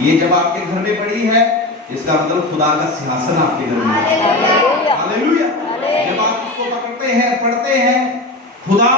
ये जब आपके घर में पड़ी है, इसका मतलब खुदा का सिंहासन आपके घर में है। हालेलुया। जब आप इसको पकड़ते हैं, पढ़ते हैं, खुदा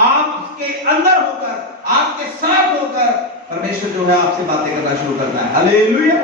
आपके अंदर होकर, आपके साथ होकर परमेश्वर जो है आपसे बातें करना शुरू करता है। हालेलुया।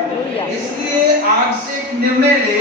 इसलिए आज से एक निर्णय ले,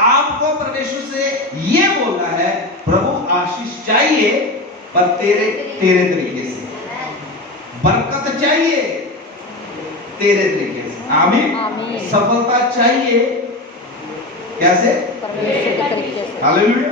आपको परमेश्वर से ये बोलना है, प्रभु आशीष चाहिए पर तेरे तरीके से, बरकत चाहिए तेरे तरीके से। आमीन। सफलता चाहिए कैसे? परमेश्वर के तरीके से। हालेलुया।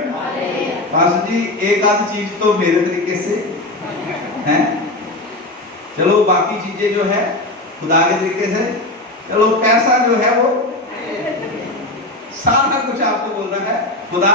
पास्टर जी, एक आध चीज तो मेरे तरीके से है, चलो बाकी चीजें जो है खुदा के तरीके से, चलो पैसा जो है वो सारा कुछ आपको बोल रहा है खुदा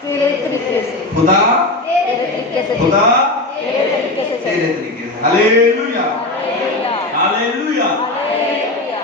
तेरे तरीके से, खुदा तेरे तरीके से, खुदा तेरे तरीके से, तेरे तरीके से। हालेलुया। हालेलुया।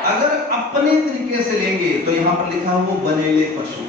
अगर अपने तरीके से लेंगे तो यहाँ पर लिखा वो बनेले पशु,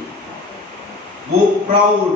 वो प्राउड,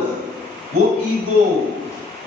वो ईगो,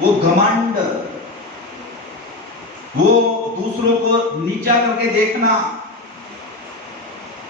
वो घमंड, वो दूसरों को नीचा करके देखना,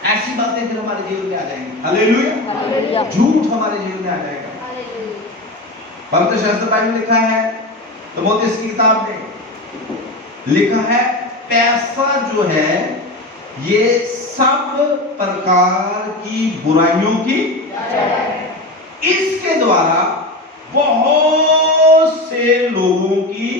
ऐसी बातें फिर हमारे जीवन में आ जाएंगी। हालेलुया। झूठ हमारे जीवन में आ जाएगा। पवित्र शास्त्र में लिखा है, तीमुथियुस की किताब में लिखा है, पैसा जो है ये सब प्रकार की बुराइयों की, इसके द्वारा बहुत से लोगों की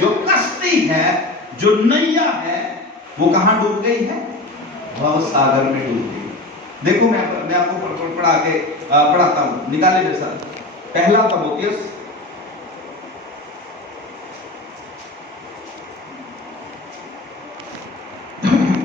जो कश्ती है, जो नैया है, वो कहां डूब गई है? भव सागर में डूब गई। देखो मैं आपको पढ़ाता हूं, निकाले मेरे साथ। पहला तीमुथियुस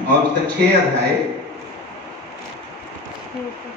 और उसका 6 अध्याय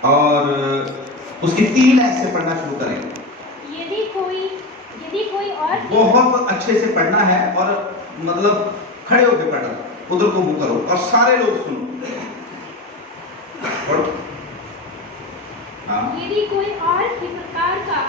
और उसके 3 ऐसे पढ़ना शुरू करें। यदि कोई और बहुत अच्छे से पढ़ना है और मतलब खड़े होकर पढ़ना, उधर को मुंह करो और सारे लोग सुनो। हाँ। यदि कोई और भी प्रकार का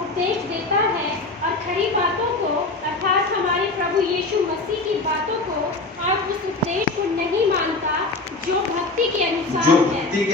उपदेश देता है और खरी बातों को, अर्थात हमारे प्रभु यीशु मसीह की बातों को, आप उस उपदेश को नहीं मानता जो भक्ति के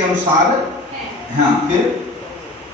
अनुसार है। हाँ, फिर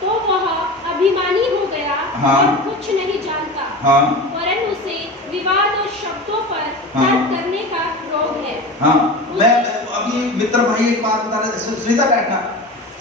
तो वह अभिमानी हो गया। हाँ। और कुछ नहीं जानता। हाँ। वरन उसे विवाद और शब्दों पर हाँ। तर्क करने का रोग है। हाँ। मैं अभी मित्र भाई एक बात बता रहे, सीधा बैठना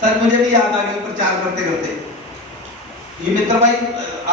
सर, मुझे भी याद आ गया प्रचार करते करते। ये मित्र भाई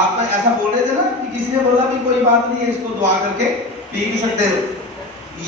आप ऐसा बोल रहे थे ना कि किसी ने बोला कि कोई बात नहीं है, इसको दुआ करके पी भी सकते हो।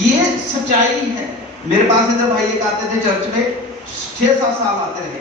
ये सच्चाई है। मेरे पास इधर भाई एक आते थे चर्च में, 6-7 साल आते रहे,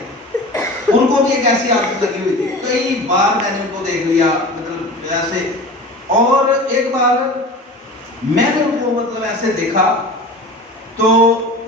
उनको भी एक ऐसी आदत लगी हुई थी। कई बार मैंने उनको देख लिया, मतलब ऐसे। और एक बार मैंने उनको मतलब ऐसे देखा तो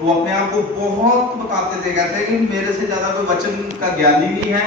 वो अपने आप को बहुत बताते थे, कहते कि मेरे से ज्यादा कोई वचन का ज्ञानी नहीं है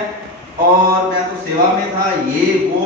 और मैं तो सेवा में था, ये वो,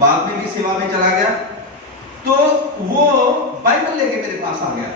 बाद में भी सेवा में चला गया। तो वो बाइबल लेके मेरे पास आ गया,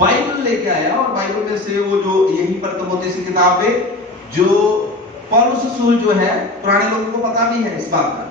बाइबल लेके आया और बाइबल में से वो जो यहीं पर तीमुथियुस की किताब में जो पौलुस रसूल जो है, पुराने लोगों को पता भी है इस बात का,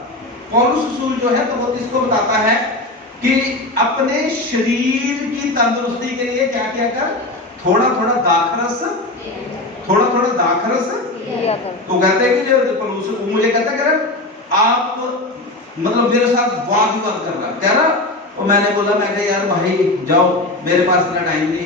पौलुस रसूल जो है तीमुथियुस को बताता है कि अपने शरीर की तंदुरुस्ती के लिए क्या किया कर, थोड़ा थोड़ा दाखरस तो कहते हैं कि जो पौलुस मुझे कहता है आप मतलब मेरे साथ वाद विवाद कर रहा, कह रहा। और मैंने बोला, मैं कहा यार भाई जाओ, मेरे पास इतना टाइम नहीं,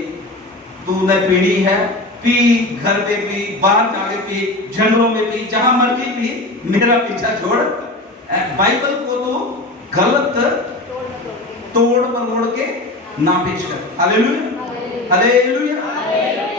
तूने पीनी है पी, घर पे पी, बाहर जाके पी, जंगलों में पी, जहां मर्जी पी, मेरा पीछा छोड़। बाइबल को तो गलत तोड़ मरोड़ के ना पेश कर। Hallelujah, hallelujah,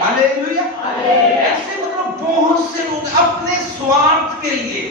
hallelujah. ऐसे मतलब बहुत से लोग अपने स्वार्थ के लिए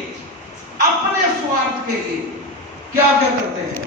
क्या क्या करते हैं।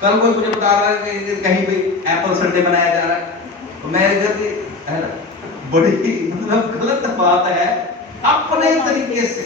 कल कोई मुझे बता रहा है कि कहीं पे एप्पल संडे मनाया जा रहा है, तो मैं इधर की है ना, बड़ी मतलब गलत बात है। अपने तरीके से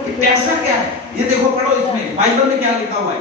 पैसा क्या है, ये देखो, पढ़ो इसमें बाइबल में क्या लिखा हुआ है,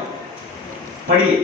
पढ़िए।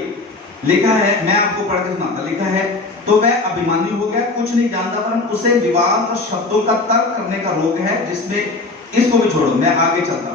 लिखा है, मैं आपको पढ़ के सुनाता। लिखा है, तो वह अभिमानी हो गया, कुछ नहीं जानता, परंतु उसे विवाद और शब्दों का तर्क करने का रोग है, जिसमें इसको भी छोड़ो, मैं आगे चलता।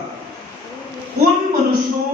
उन मनुष्यों,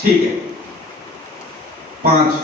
ठीक है, 5,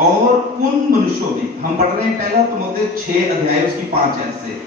और उन मनुष्यों की, हम पढ़ रहे हैं पहला तिमोथेयुस 6 अध्याय उसकी 5 ऐसे,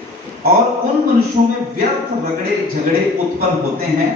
और उन मनुष्यों में व्यर्थ रगड़े झगड़े उत्पन्न होते हैं,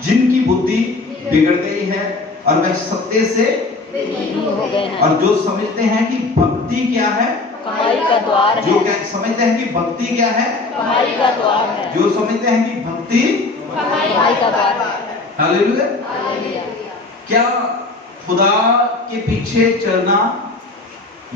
जिनकी बुद्धि बिगड़ गई है और वह सत्य से हो गए हैं। और जो समझते हैं कि भक्ति क्या है, कमाई का द्वार जो है। क्या समझते हैं कि भक्ति क्या है, कमाई का द्वार है। जो समझते हैं कि भक्ति कमाई का द्वार है। हालेलुया। हालेलुया। क्या खुदा के पीछे चलना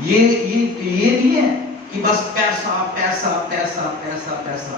ये नहीं है कि बस पैसा पैसा पैसा पैसा पैसा।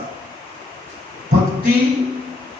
भक्ति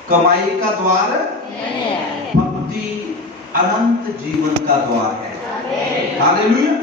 कमाई का द्वार नहीं है। भक्ति अनंत जीवन का द्वार है। हालेलुया।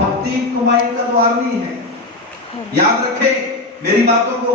भक्ति कमाई का द्वार नहीं है। याद रखें मेरी बातों को।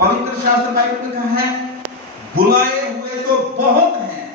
पवित्र शास्त्र बाइबल में कहा है, बुलाए हुए तो बहुत हैं,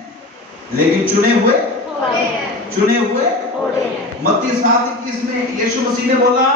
लेकिन चुने हुए मत्ती 7:21 में यीशु मसीह ने बोला,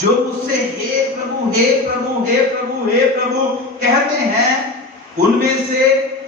जो मुझसे हे प्रभु हे प्रभु हे प्रभु हे प्रभु कहते हैं, उनमें से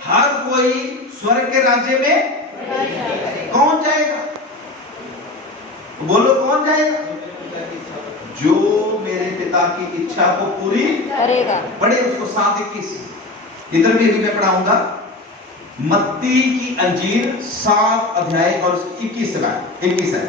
हर कोई स्वर्ग के राज्य में कौन जाएगा? बोलो, कौन जाएगा? जो मेरे पिता की इच्छा को पूरी करेगा। पढ़े उसको 7:21, इधर भी मैं पढ़ाऊंगा। मत्ती की अंजीर 7 अध्याय और 21 है।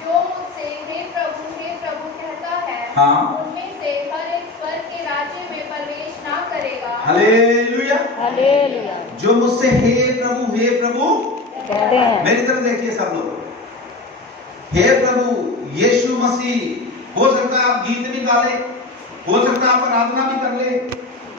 जो मुझसे हे प्रभु कहता है, हाँ, उनमें से हर एक स्वर्ग के राज्य में प्रवेश ना करेगा। हालेलुया। हालेलुया। जो मुझसे हे प्रभु कहते हैं। मेरी तरफ देखिए सब लोग। हे प्रभु यीशु मसीह, हो सकता है आप गीत भी गा ले, हो सकता है आप आराधना भी कर ले।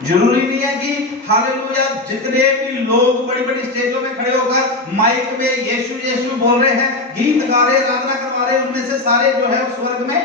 जरूरी नहीं है कि हालेलुया जितने भी लोग बड़ी बड़ी स्टेजों में खड़े होकर माइक में यीशु यीशु बोल रहे हैं, गीत गा रहे, आराधना करवा रहे, उनमें से सारे जो है स्वर्ग में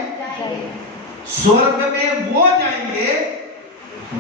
वो जाएंगे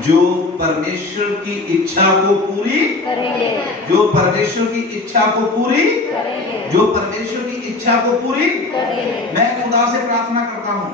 जो परमेश्वर की इच्छा को पूरी करेंगे। जो परमेश्वर की इच्छा को पूरी करेंगे। जो परमेश्वर की इच्छा को पूरी करेंगे। मैं खुदा से प्रार्थना करता हूँ।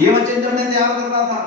ये वचन जब मैं तैयार कर रहा था,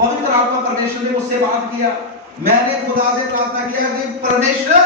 पवित्र आत्मा परमेश्वर ने मुझसे बात किया। मैंने खुदा से प्रार्थना किया कि परमेश्वर,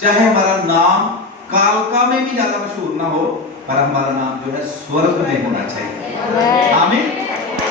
चाहे हमारा नाम कालका में भी ज्यादा मशहूर ना हो, पर हमारा नाम जो है स्वर्ग में होना चाहिए। आमीन।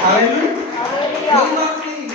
हालेलुया। कोई बात नहीं,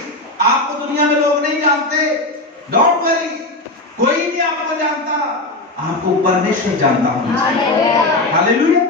आपको दुनिया में लोग नहीं जानते, डोंट वरी, कोई नहीं आपको जानता, आपको परमेश्वर जानता होना चाहिए। हालेलुया।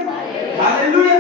हालेलुया।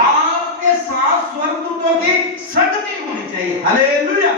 आपके साथ स्वर्गदूतों की संगति होनी चाहिए। हालेलुया।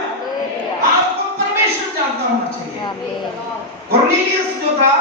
आपको परमेश्वर जानता होना चाहिए। कुरनेलियस जो था,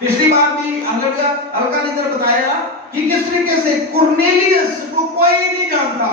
पिछली बार भी अलका ने बताया कि किस तरीके से कुरनेलियस को कोई नहीं जानता,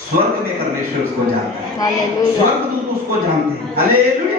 स्वर्ग में परमेश्वर उसको जानता है, स्वर्गदूत उसको जानते हैं। हालेलुया।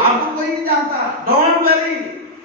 आपको कोई नहीं जानता, डोंट वरी।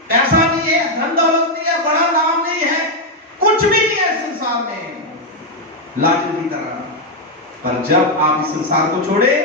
पैसा नहीं है, धन दौलत नहीं है, बड़ा नाम नहीं है, कुछ भी नहीं है संसार में लाजू की तरह, पर जब आप इस संसार को छोड़े,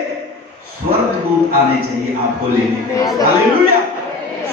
स्वर्गदूत आने चाहिए आपको लेने के लिए। हालेलुया।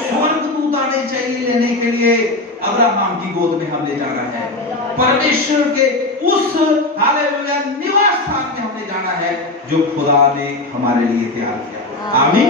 स्वर्गदूत आने चाहिए लेने के लिए। अब्राहम की गोद में हमने जाना है, परमेश्वर के उस हालेलुया निवास स्थान में हमने जाना है जो खुदा ने हमारे लिए तैयार किया। आमीन।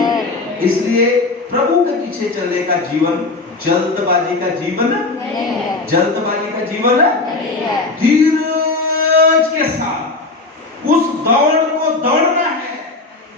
इसलिए प्रभु के पीछे चलने का जीवन जल्दबाजी का जीवन नहीं है। जल्दबाजी का जीवन नहीं है। धीरज के साथ उस दौड़ को दौड़ना है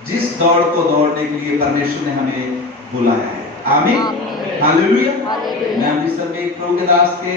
जिस दौड़ को दौड़ने के लिए परमेश्वर ने हमें बुलाया है। आमीन। हालेलुया। मैं अमृतसर में एक प्रभु के दास के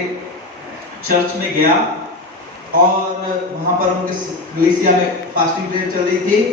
चर्च में गया और वहां पर उनके कलीसिया में फास्टिंग प्रेयर चल रही थी।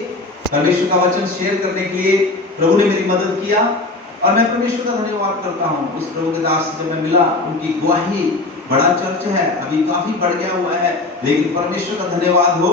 परमेश्वर का वचन शेयर करने के लिए प्रभु ने मेरी मदद किया और मैं परमेश्वर का धन्यवाद करता हूं। उस प्रभु के दास से जब मैं मिला, उनकी गवाही, बड़ा चर्च है, अभी काफी बढ़ गया हुआ है, लेकिन परमेश्वर का धन्यवाद हो,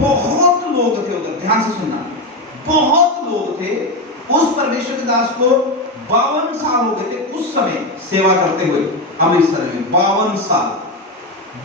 बहुत लोग थे उधर, ध्यान से सुनना, बहुत लोग थे। उस परमेश्वर के दास को 52 साल हो गए थे उस समय सेवा करते हुए अमृतसर में, 52 साल,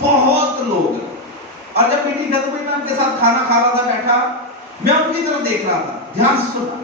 बहुत लोग। और जब मीटिंग खत्म हुई, मैं उनके साथ खाना खा रहा था बैठा, मैं उनकी तरफ देख रहा था, ध्यान से सुनना,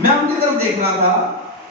मैं उनकी तरफ देख रहा था,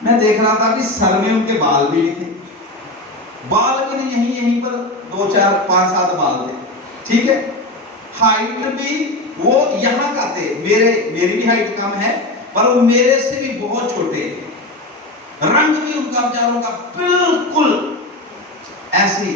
मैं देख रहा था कि सर में उनके बाल भी नहीं थे, बाल भी नहीं, यहीं पर 2 4 5 7 बाल थे, ठीक है। हाइट भी वो यहाँ का थे, मेरी भी हाइट कम है, पर वो मेरे से भी बहुत छोटे। रंग भी उनका बेचारों का बिल्कुल ऐसी।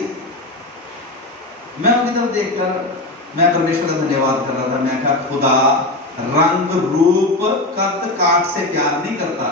मैं उनकी तरफ देखकर मैं परमेश्वर का धन्यवाद कर रहा था। मैं कहा, खुदा रंग रूप कद काट से प्यार नहीं करता,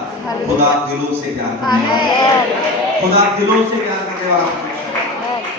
खुदा दिलों से प्यार करने वाला, खुदा दिलों से प्यार करने वाला।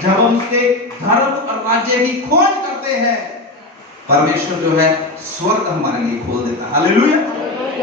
जब हम उसके धर्म और राज्य की खोज करते हैं, परमेश्वर जो है स्वर्ग हमारे लिए खोल देता है। हालेलुया।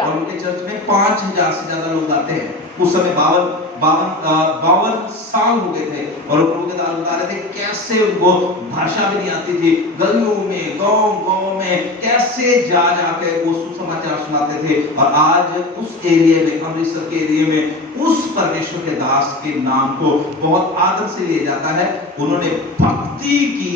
और उनके चर्च में 5000 से ज्यादा लोग आते हैं। उस समय 52 साल हो गए थे, और प्रभु के दास बता रहे थे कैसे उनको भाषा भी नहीं आती थी, गलियों में, गांव में कैसे जा जाके वो सुसमाचार सुनाते थे। और आज उस एरिया में, अमृतसर के एरिया में, उस परमेश्वर के दास के नाम को बहुत आदर से लिया जाता है। उन्होंने भक्ति की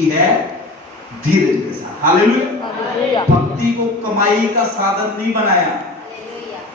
है धीरज के साथ। हालेलुया। भक्ति को कमाई का साधन नहीं बनाया।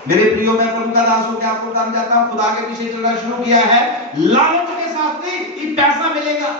मेरे प्रियो, मैं प्रभु का दास होकर आपको बताना चाहता हूं, खुदा के पीछे चलना शुरू किया है लालच के साथ नहीं कि पैसा मिलेगा।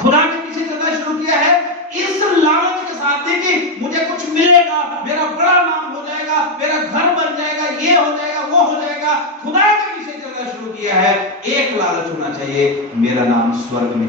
खुदा के पीछे चलना शुरू किया है इस लालच के साथ नहीं कि मुझे कुछ मिलेगा, मेरा बड़ा नाम हो जाएगा, मेरा घर बन जाएगा, ये हो जाएगा, वो हो जाएगा। खुदा के पीछे चलना शुरू किया है, एक लालच होना चाहिए, मेरा नाम स्वर्ग में,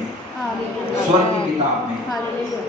स्वर्ग की किताब में।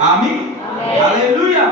आमीन। Hallelujah,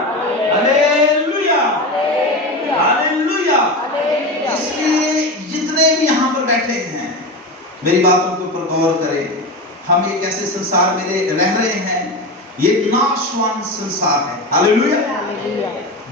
hallelujah, hallelujah. इसलिए जितने भी यहाँ पर बैठे हैं, मेरी बातों के ऊपर गौर करें। हम एक ऐसे संसार में रह रहे हैं, ये नाशवान संसार है। हालेलुया।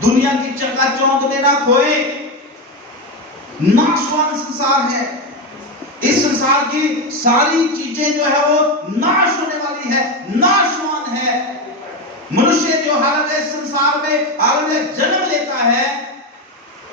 दुनिया की चकाचौंध में ना खोए, नाशवान संसार है। इस संसार की सारी चीजें जो है वो नाश होने वाली है, नाशवान है। मनुष्य जो हालांकि इस संसार में हालांकि जन्म लेता है,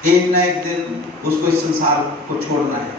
एक ना एक दिन उसको इस संसार को छोड़ना है।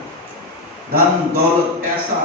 धन दौलत पैसा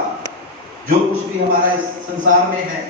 जो कुछ भी हमारा इस संसार में है,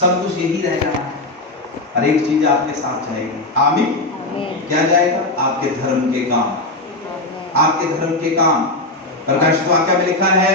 सब कुछ यही रह जाना है। हर एक चीज आपके साथ जाएगी। आमीन। क्या जाएगा? आपके धर्म के काम, आपके धर्म के काम। प्रकाशित वाक्य में लिखा है,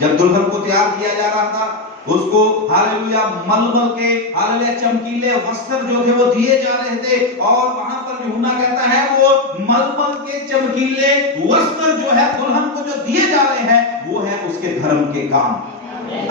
जब दुल्हन को तैयार किया जा रहा था, उसको हालेलुया मलमल के हालेलुया चमकीले वस्त्र जो थे वो दिए जा रहे थे। और वहां पर यूहन्ना कहता है वो मलमल के चमकीले वस्त्र जो है दुल्हन को जो दिए जा रहे हैं, वो है उसके धर्म के काम।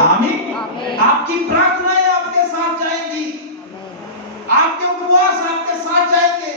आमीन। आपकी प्रार्थनाएं आपके साथ जाएंगी, आपके उपवास आपके साथ जाएंगे।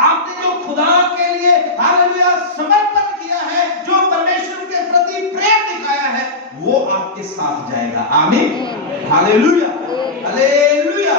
आपने जो खुदा के लिए हालेलुया समर्पण किया है, जो परमेश्वर के प्रति प्रेम दिखाया है, वो आपके साथ जाएगा। आमीन। Hallelujah, hallelujah.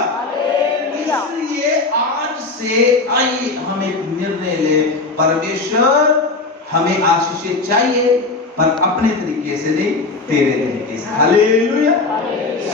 इसलिए आज से आइए हम एक निर्णय ले, परमेश्वर हमें आशीष चाहिए, पर अपने तरीके से नहीं, तेरे तरीके से। हालेलुया।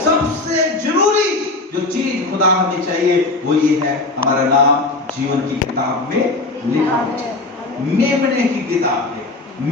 सबसे जरूरी जो चीज खुदा हमें चाहिए वो ये है, हमारा नाम जीवन की किताब में लिखा है। मेमने की किताब में,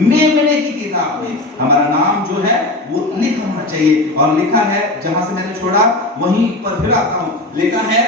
मेमने की किताब में हमारा नाम जो है वो लिखा होना चाहिए। और लिखा है, जहां से मैंने छोड़ा वहीं पर फिर आता हूं। लिखा है,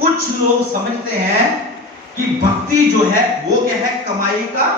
कुछ लोग समझते हैं कि भक्ति जो है वो क्या है? कमाई का।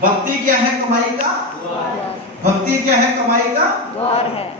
भक्ति क्या है? कमाई का। भक्ति क्या है? कमाई का द्वार है।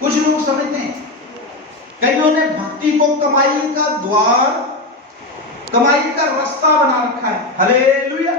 कुछ लोग समझते हैं, कईयों ने भक्ति को कमाई का द्वार, कमाई का रास्ता बना रखा है। हालेलुया।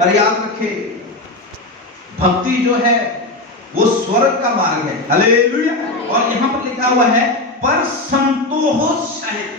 और याद रखें, भक्ति जो है वो स्वर्ग का मार्ग है। हालेलुया। और यहां पर लिखा हुआ है, पर संतोष सहित,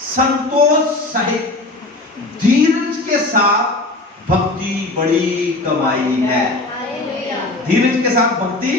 संतोष सहित धीरज के साथ भक्ति बड़ी कमाई है। धीरज के साथ भक्ति,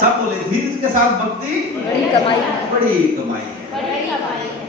सब बोले धीरज के साथ भक्ति बड़ी कमाई है। बड़ी कमाई है।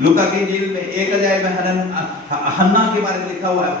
लूका की इंजील में एक अध्याय में हन्ना के बारे में लिखा हुआ है।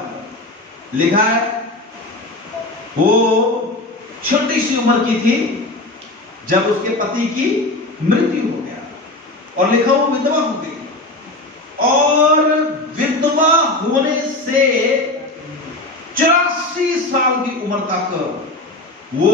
लिखा है वो छोटी सी उम्र की थी जब उसके पति की मृत्यु हो गया और लिखा वो विधवा हो गई, और विधवा होने से 84 साल की उम्र तक वो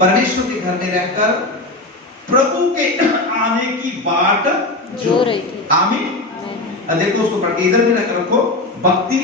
परमेश्वर के घर में रहकर प्रभु के आने की बाट जो रही थी। आमीन। देखो उसको पढ़ के इधर भी रखो। भक्ति,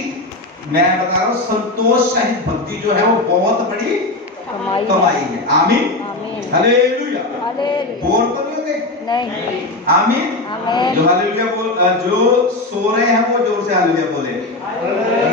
मैं बता रहा हूं, संतोष सहित भक्ति जो है वो बहुत बड़ी कमाई है। आमीन, आमीन। हालेलुया। हालेलुया। बोल तो नहीं होंगे? नहीं। आमीन। आमीन। जो हालेलुया बोल, जो सो रहे हैं वो जोर से हालेलुया बोले।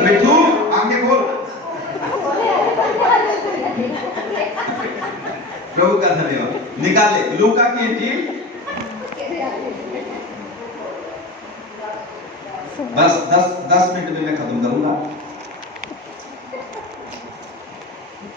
मिठू आंखें खोल। प्रभु का धन्यवाद। निकाले लूका की इंजील, बस 10 मिनट में मैं खत्म करूंगा।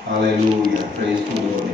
Hallelujah, praise to God.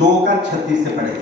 2:36 से पढ़े।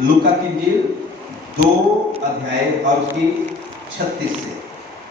लूका की इंजील 2 अध्याय और उसकी 36 से,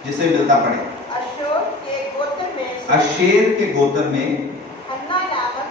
जिसे मिलता पढ़े। अशेर के गोत्र में हन्ना नामक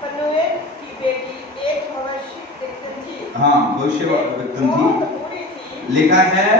फनूएल की बेटी एक भविष्यवक्ता थी। हाँ, भविष्यवक्ता वो थी। बूढ़ी थी। लिखा है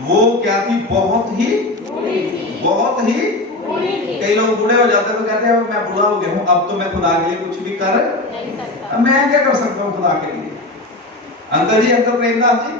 वो क्या थी? बहुत ही बूढ़ी थी। बहुत ही बूढ़ी थी। कई लोग बूढ़े हो जाते हैं तो कहते हैं मैं बूढ़ा हो गया हूँ, अब तो मैं खुदा के लिए कुछ भी कर नहीं सकता। अब मैं क्या कर सकता हूँ खुदा के लिए। अंकल जी, अंकल प्रेमदास जी,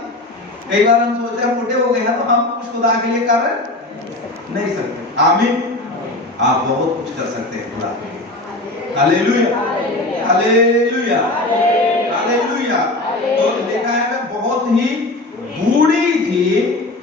कई बार हम सोचते हैं बूढ़े हो गए हैं तो हम कुछ खुदा के लिए कर नहीं सकते। आमीन। आप बहुत कुछ कर सकते हैं खुदा के लिए। Hallelujah, hallelujah, hallelujah. तो लिखा है मैं बहुत ही बूढ़ी थी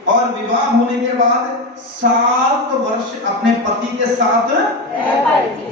और विवाह होने के बाद 7 वर्ष अपने पति के साथ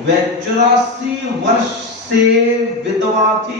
वह 84 वर्ष से विधवा थी।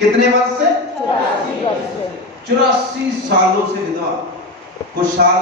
कितने वर्ष से? 84 वर्ष से। 84 सालों से विधवा। कुछ साल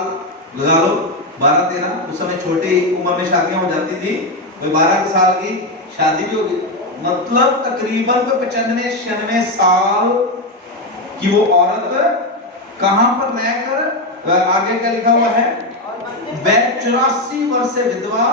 लगा लो, 12-13। उस समय छोटी उम्र में शादियां हो जाती थी, कोई 12 साल की शादी भी होगी, मतलब तकरीबन 95-96 साल कि वो औरत कहां पर रहकर, आगे क्या लिखा हुआ है, वह 84 वर्ष से विधवा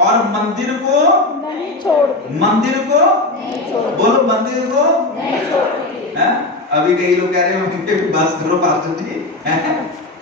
और मंदिर को नहीं छोड़ती। मंदिर को नहीं छोड़ती। बोलो, मंदिर को नहीं छोड़ती। हैं? अभी कई लोग कह रहे होंगे कि बस करो पास्टर जी,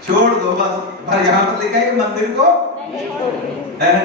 छोड़ दो बस, पर यहाँ पर लिखा है कि मंदिर को नहीं छोड़ती।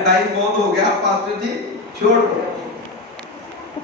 टाइम बहुत हो गया पास्टर जी, छोड़ दो।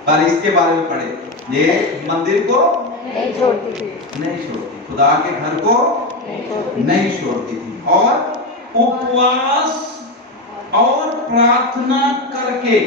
पर इसके बारे में पढ़े, ये मंदिर को नहीं छोड़ती थी। नहीं छोड़ती, खुदा के घर को नहीं छोड़ती थी, और उपवास और प्रार्थना करके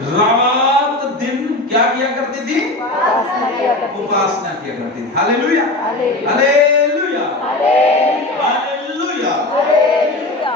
रात दिन क्या किया करती थी? उपासना किया करती थी। उपासना किया करती थी। Hallelujah, hallelujah. Hallelujah, hallelujah. Hallelujah. Hallelujah.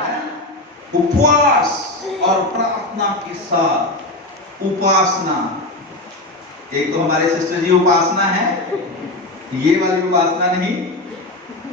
उपवास और प्रार्थना के साथ उपासना। एक तो हमारे सिस्टर जी उपासना है, ये वाली उपासना नहीं,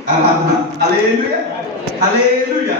आराधना। Hallelujah, hallelujah.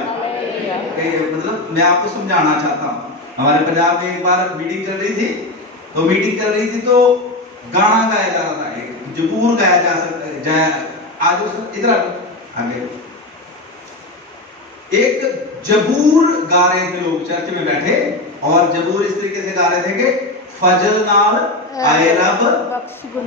मतलब मैं आपको समझाना चाहता हूँ, हमारे पंजाब में एक बार मीटिंग चल रही थी, तो गाना गाया जा रहा था, एक जबूर गाया जा सकता है। आज इधर आगे एक जबूर गा रहे थे लोग चर्च में बैठे, और जबूर इस तरीके से गा रहे थे कि फजल नाल आए रब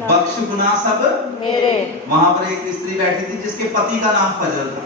बख्श गुनाह सब मेरे। वहां पर एक स्त्री बैठी थी जिसके पति का नाम फजल था,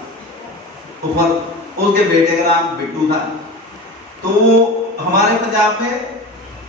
तो उसके बेटे का नाम बिट्टू था। तो हमारे पंजाब में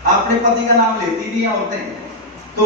अपने पति का नाम लेती थी औरतें, तो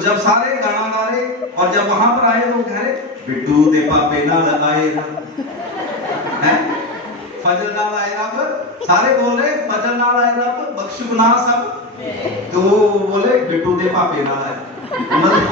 जब सारे गाना गा रहे और जब वहां पर आए तो कह रहे बिट्टू दे पापे नाल आए रब, हैं फजल नाल आए रब, सारे बोल रहे फजल नाल आए रब बख्श गुनाह सब, तो बोले बिट्टू दे पापे नाल आए। मतलब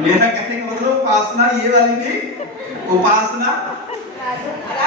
मेरा कहने का मतलब उपासना ये वाली थी, उपासना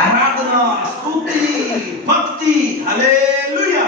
आराधना स्तुति भक्ति। Hallelujah,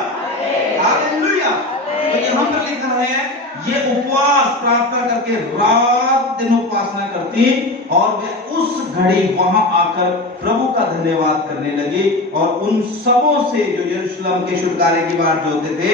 hallelujah. तो यहाँ पर लिखा है ये उपवास प्रार्थना करके रात दिन उपासना करती, और वे उस घड़ी वहां आकर प्रभु का धन्यवाद करने लगे, और उन सबों से जो यरूशलेम के छुटकारे की बात जोते थे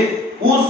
उस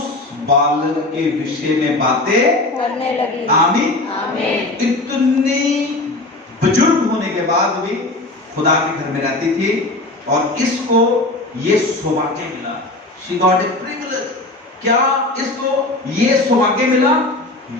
बालक के विषय में बातें करने लगी। आमीन, आमीन। इतनी बुजुर्ग होने के बाद भी खुदा के घर में रहती थी, और इसको ये सौभाग्य मिला She got a privilege. क्या इसको ये सौभाग्य मिला?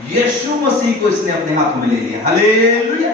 यीशु मसीह को इसने अपने हाथों में ले लिया। हालेलुया।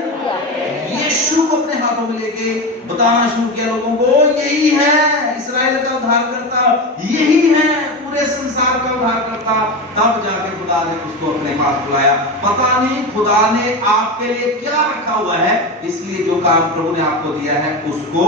यीशु को अपने हाथों में लेके बताना शुरू किया लोगों को, यही है इस्राएल का उद्धारकर्ता, यही है पूरे संसार का उद्धारकर्ता। तब जाके खुदा ने उसको अपने पास बुलाया। पता नहीं खुदा ने आपके लिए क्या रखा हुआ है, इसलिए जो काम प्रभु ने आपको दिया है उसको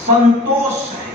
संतोष है,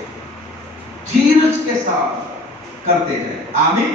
धीरज के साथ करते रहे। आमीन।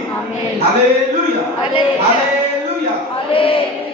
हालेलुया। हालेलुया।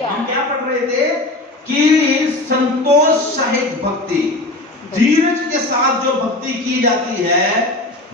हम क्या पढ़ रहे थे कि संतोष सहित भक्ति, धीरज के साथ जो भक्ति की जाती है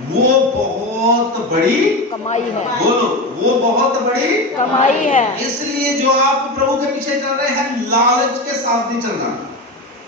वो बहुत बड़ी कमाई है। बोलो, वो बहुत बड़ी कमाई है। इसलिए जो आप प्रभु के पीछे चल रहे हैं, लालच के साथ नहीं चलना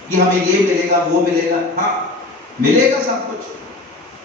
कि हमें ये मिलेगा वो मिलेगा। हाँ, मिलेगा सब कुछ,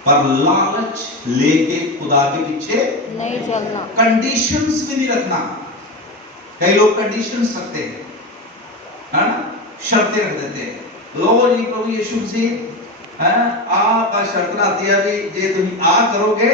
पर लालच लेके खुदा के पीछे नहीं चलना। कंडीशंस भी नहीं रखना। कई लोग कंडीशंस रखते हैं, है ना, शर्तें रख देते हैं। लो जी प्रभु यीशु मसीह आप शर्त आती है भी जे तुम आ करोगे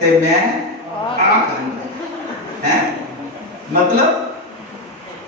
ते मैं आ करूंगा, हैं मतलब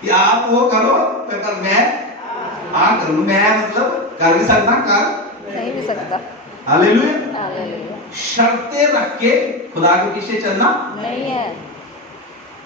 कि आप वो करो तो कर मैं आ करूंगा। मैं मतलब कर भी सकता, कर नहीं भी सकता। हालेलुया। हालेलुया। शर्तें रख के खुदा के पीछे चलना नहीं है।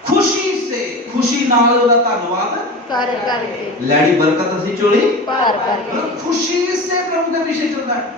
खुशी से, खुशी नाल ओदा धन्यवाद कर करके, लैडी बरकत असी चोली कर करके, मतलब खुशी से प्रभु के पीछे चलना है।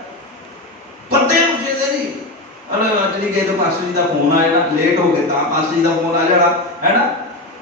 पते खुशी से नहीं अरे चली गए तो पास्टर जी का फोन आया ना, लेट हो गए था पास्टर जी का फोन आ जाना, है ना।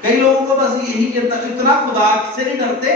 कई लोगों को बस यही चिंता, इतना खुदा से नहीं डरते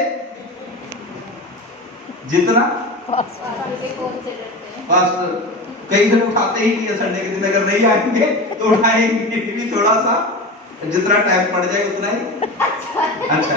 जितना पास्टर। कई दिन उठाते ही नहीं है संडे के दिन, अगर नहीं आएंगे तो उठाएंगे भी थोड़ा सा, जितना टाइम पड़ जाए उतना ही अच्छा।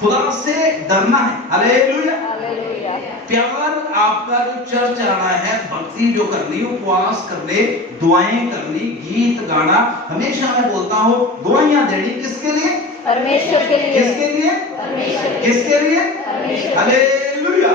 खुदा से डरना है। हालेलुया। हालेलुया। प्यार आपका जो चर्च आना है, भक्ति जो करनी, उपवास करने, दुआएं करनी, गीत गाना, हमेशा मैं बोलता हूँ दुआएं देनी किसके लिए? परमेश्वर के लिए। किसके लिए? परमेश्वर। किसके लिए? परमेश्वर। हालेलुया।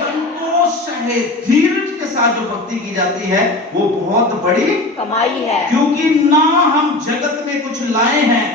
संतोष है, धीरज के साथ जो भक्ति की जाती है वो बहुत बड़ी कमाई है। क्योंकि ना हम जगत में कुछ लाए हैं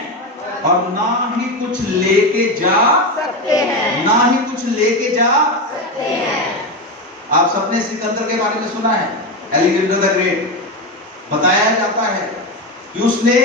और ना ही कुछ लेके जा सकते हैं। ना ही कुछ लेके जा सकते हैं। आप सबने सिकंदर के बारे में सुना है, एलेक्जेंडर द ग्रेट। बताया जाता है कि उसने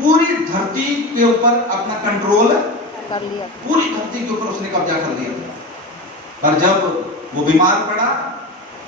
पूरी धरती के ऊपर अपना कंट्रोल कर लिया। पूरी धरती के ऊपर उसने कब्जा कर लिया। पर जब वो बीमार पड़ा,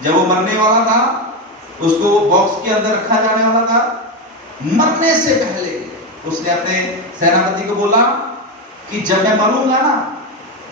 जब वो मरने वाला था, उसको बॉक्स के अंदर रखा जाने वाला था, मरने से पहले उसने अपने सेनापति को बोला कि जब मैं मरूंगा ना,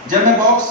जब मैं बॉक्स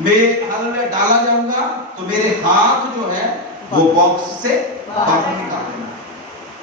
में हालेलुया डाला जाऊंगा तो मेरे हाथ जो है वो बॉक्स से बाहर निकाल देना,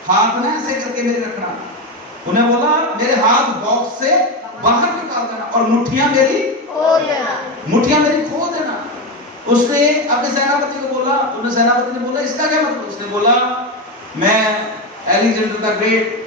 हाथ ना ऐसे करके मेरे रखना। उन्हें बोला मेरे हाथ बॉक्स से बाहर निकाल देना और मुट्ठियां मेरी खोल देना। उसने अपने सेनापति को बोला, उन्हें सेनापति ने बोला इसका क्या मतलब? उसने बोला मैं एलेक्जेंडर द ग्रेट,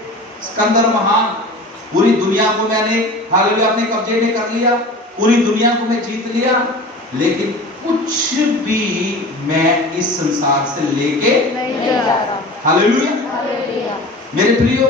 सिकंदर महान, पूरी दुनिया को मैंने हालेलुया अपने कब्जे में कर लिया, पूरी दुनिया को मैं जीत लिया, लेकिन कुछ भी मैं इस संसार से लेके नहीं जा रहा। हालेलुया। हालेलुया। मेरे प्रियो,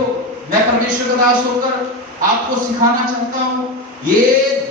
मैं परमेश्वर का दास होकर आपको सिखाना चाहता हूँ, ये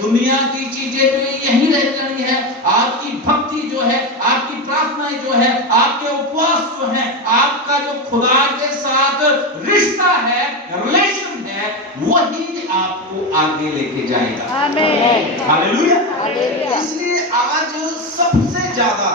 दुनिया की चीजें भी यही रह जानी है। आपकी भक्ति जो है, आपकी प्रार्थनाएं जो है, आपके उपवास जो है, आपका जो खुदा के साथ रिश्ता है, रिलेशन है, वही आपको आगे लेके जाएगा। आमीन। हालेलुया। हालेलुया। इसलिए आज सबसे ज्यादा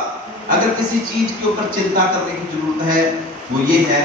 अगर किसी चीज के ऊपर चिंता करने की जरूरत है वो ये है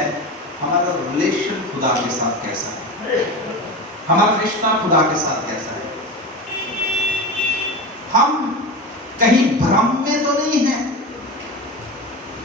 हमारा रिलेशन खुदा के साथ कैसा है, हमारा रिश्ता खुदा के साथ कैसा है। हम कहीं भ्रम में तो नहीं है,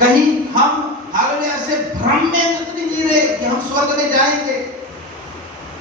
कहीं हम हालेलुया ऐसे भ्रम में तो नहीं जी रहे कि हम स्वर्ग में जाएंगे।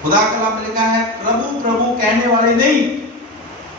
खुदा कलाम में लिखा है प्रभु प्रभु कहने वाले नहीं,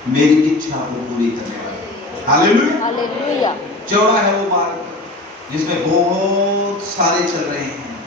मेरी इच्छा को पूरी करने वाले। हालेलुया। हालेलुया। चौड़ा है वो मार्ग जिसमें बहुत सारे चल रहे हैं,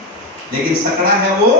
लेकिन सकड़ा है वो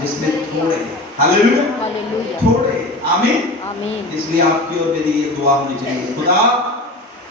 जिसमें थोड़े हैं। हालेलुया। हालेलुया। थोड़े। आमीन। आमीन। इसलिए आपकी और मेरी ये दुआ होनी चाहिए, खुदा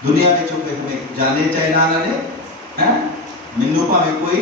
दुनिया में चूंकि हमें जाने चाहे ना जाने, हैं ਮੈਨੂੰ ਭਾਵੇਂ ਕੋਈ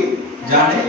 ਜਾਣੇ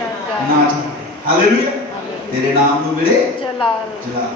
ਨਾ ਜਾਣੇ। हालेलुया, तेरे नाम ਨੂੰ ਮਿਲੇ जलाल जलाल।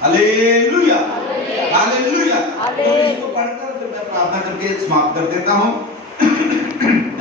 Hallelujah, hallelujah. तो हालेलुया। इसको पढ़कर फिर मैं प्रार्थना करके समाप्त कर देता हूँ।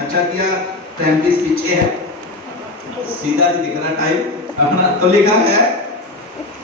अच्छा किया टाइम की पीछे है, सीधा नहीं दिख रहा टाइम अपना। तो लिखा है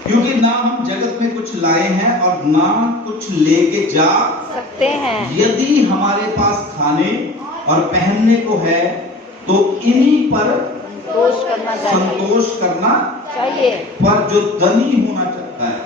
क्योंकि ना हम जगत में कुछ लाए हैं और ना कुछ लेके जा सकते हैं। यदि हमारे पास खाने और पहनने को है तो इन्हीं पर संतोष करना चाहिए संतोष करना चाहिए पर जो धनी होना चाहता है,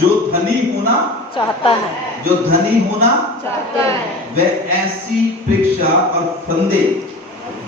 जो धनी होना चाहता है जो धनी होना चाहते हैं वह ऐसी परीक्षा और फंदे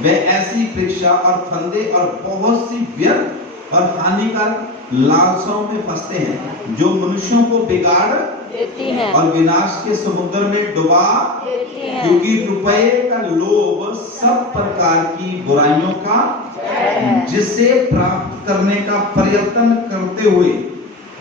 वह ऐसी परीक्षा और फंदे और बहुत सी व्यर्थ और हानिकारक लालसाओं में फंसते हैं जो मनुष्यों को बिगाड़ देती हैं और विनाश के समुद्र में डुबा देती हैं। क्योंकि रुपए का लोभ सब प्रकार की बुराइयों का है। जिसे प्राप्त करने का प्रयत्न करते हुए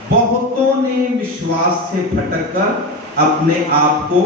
बहुतों ने विश्वास से भटककर अपने आप को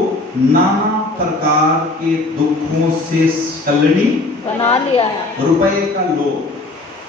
नाना प्रकार के दुखों से छलनी बना लिया है। रुपए का लोभ।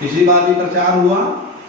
पिछली बार भी प्रचार हुआ,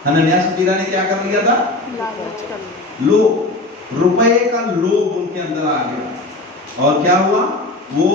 हनन्याह सफीरा ने क्या कर लिया था? लालच कर लोभ, रुपए का लोभ उनके अंदर आ गया और क्या हुआ? वो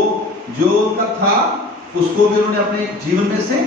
जो उनका था उसको भी उन्होंने अपने जीवन में से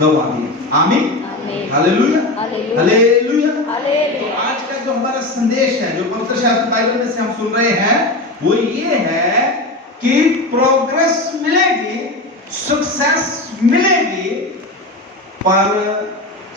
गवा दिया। आमीन, आमीन। Hallelujah, hallelujah. हालेलुया। हालेलुया। तो आज का जो हमारा संदेश है, जो पवित्र शास्त्र बाइबल में से हम सुन रहे हैं, वो ये है कि प्रोग्रेस मिलेगी, सक्सेस मिलेगी, पर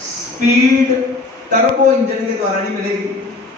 स्पीड टर्बो इंजन के द्वारा नहीं मिलेगी।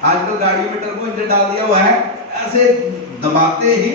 आजकल गाड़ियों में टर्बो इंजन डाल दिया हुआ है, ऐसे दबाते ही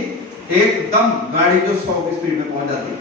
एकदम गाड़ी जो 100 की स्पीड में पहुंच जाती है,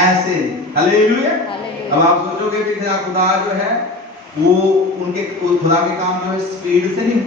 ऐसे। हालेलुया। हालेलुया। अब आप सोचोगे कि खुदा जो है वो उनके खुदा के काम जो है स्पीड से नहीं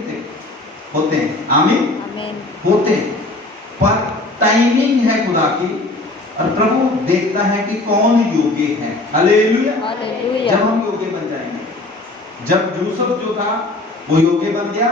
होते हैं। आमीन, आमीन। होते हैं, पर टाइमिंग है खुदा की और प्रभु देखता है कि कौन योग्य है। हालेलुया। हालेलुया। जब हम योग्य बन जाएंगे, जब यूसुफ जो था वो योग्य बन गया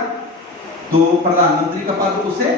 तो प्रधानमंत्री का पद उसे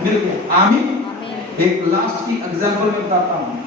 मिल गया। आमीन। आमीन। एक लास्ट की एग्जांपल मैं बताता हूं।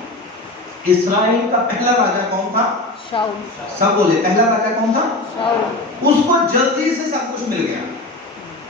इस्राएल का पहला राजा कौन था? शाऊल। सब बोले पहला राजा कौन था? शाऊल। उसको जल्दी से सब कुछ मिल गया।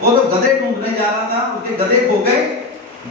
वो तो गधे ढूंढने जा रहा था, उसके गधे खो गए,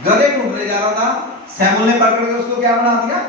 गधे ढूंढने जा रहा था, सैमुअल ने पकड़ के उसको क्या बना दिया?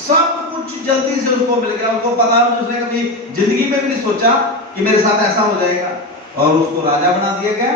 सब कुछ जल्दी से उसको मिल गया। उसको पता नहीं, उसने कभी जिंदगी में भी नहीं सोचा कि मेरे साथ ऐसा हो जाएगा, और उसको राजा बना दिया गया।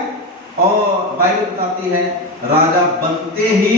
और बाइबल बताती है राजा बनते ही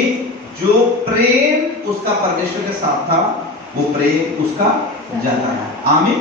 जो प्रेम उसका परमेश्वर के साथ था वो प्रेम उसका जाता है। आमीन।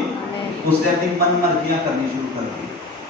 उसने अपनी मन मर्जियां करनी शुरू कर दी,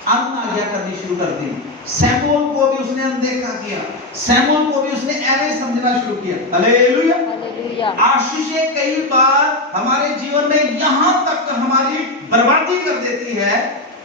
अनाज्ञा करनी शुरू कर दी। सैमुअल को भी उसने अनदेखा किया, सैमुअल को भी उसने ऐसे समझना शुरू किया। हालेलुया। हालेलुया। आशीषें कई बार हमारे जीवन में यहां तक हमारी बर्बादी कर देती है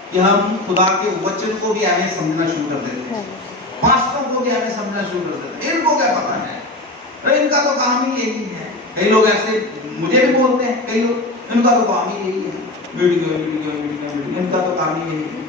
कि हम खुदा के वचन को भी ऐसे समझना शुरू कर देते हैं, पास्टरों को भी ऐसे समझना शुरू कर देते हैं। इनको क्या पता है, इनका तो काम ही यही है। कई लोग ऐसे मुझे भी बोलते हैं, कई लोग इनका तो काम ही यही है, वीडियो वीडियो वीडियो वीडियो, इनका तो काम ही यही है।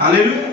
हालेलुया।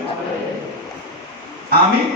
आमीन।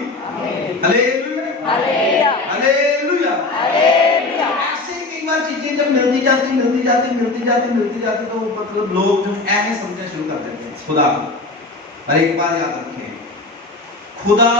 हालेलुया। हालेलुया। हालेलुया। हालेलुया। ऐसे कई बार चीजें जब मिलती जाती तो मतलब लोग जो ऐसे समझना शुरू कर देते हैं खुदा को। पर एक बात याद रखें, खुदा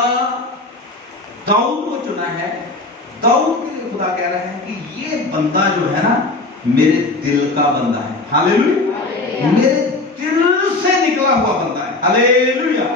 दाऊद को चुना है। दाऊद के लिए खुदा कह रहा है कि ये बंदा जो है ना मेरे दिल का बंदा है। हालेलुया। मेरे दिल से निकला हुआ बंदा है। हालेलुया।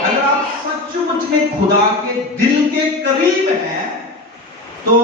अगर आप सचमुच में खुदा के दिल के करीब हैं तो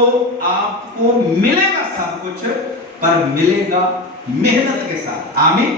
आपको मिलेगा सब कुछ, पर मिलेगा मेहनत के साथ। आमीन।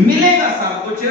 मिलेगा सब कुछ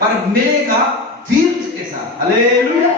पर मिलेगा धीरज के साथ। हालेलुया।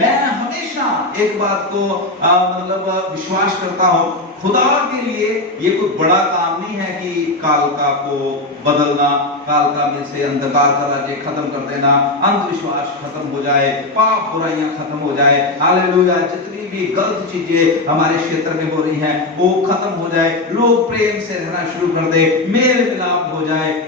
मैं हमेशा एक बात को मतलब विश्वास करता हूं, खुदा के लिए ये कोई बड़ा काम नहीं है कि कालका को बदलना, कालका में से अंधकार का राज्य खत्म कर देना, अंधविश्वास खत्म हो जाए, पाप बुराइयां खत्म हो जाए। हालेलुया। जितनी भी गलत चीजें हमारे क्षेत्र में हो रही हैं वो खत्म हो जाए, लोग प्रेम से रहना शुरू कर दे, मेल मिलाप हो जाए,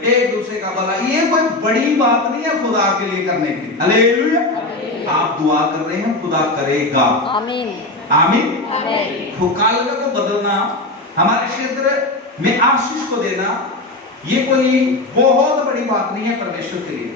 एक दूसरे का भला। ये कोई बड़ी बात नहीं है खुदा के लिए करने की। हालेलुया। आप दुआ कर रहे हैं, खुदा करेगा। आमीन। आमीन। आमीन। कालका को बदलना हमारे क्षेत्र में आशीष को देना ये कोई बहुत बड़ी बात नहीं है परमेश्वर के लिए।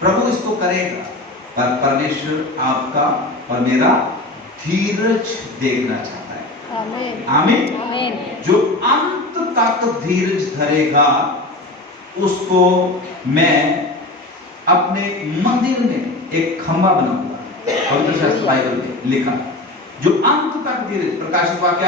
प्रभु इसको करेगा, पर परमेश्वर आपका और मेरा धीरज देखना चाहता है। आमीन। आमीन। आमीन। जो अंत तक धीरज धरेगा उसको मैं अपने मंदिर में एक खंभा बनाऊंगा। पवित्र शास्त्र बाइबल में लिखा, जो अंत तक धीरज, प्रकाशित वाक्य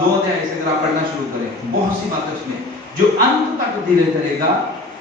2 अध्याय से अगर आप पढ़ना शुरू करें, बहुत सी बातें उसमें, जो अंत तक धीरज धरेगा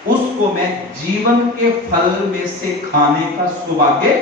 उसको मैं जीवन के फल में से खाने का सौभाग्य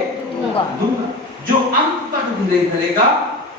दूंगा। जो अंत तक धीरज धरेगा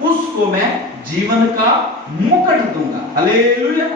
उसको मैं जीवन का मुकुट दूंगा। हालेलुया।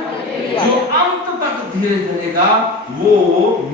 जो अंत तक धीरज धरेगा वो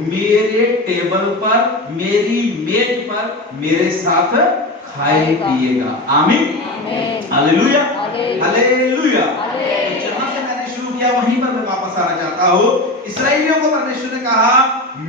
मेरे टेबल पर, मेरी मेज पर मेरे साथ खाए पिएगा। आमीन। हालेलुया। हालेलुया। जहां से मैंने शुरू किया वहीं पर मैं वापस आना चाहता हूं। इस्राएलियों को परमेश्वर ने कहा,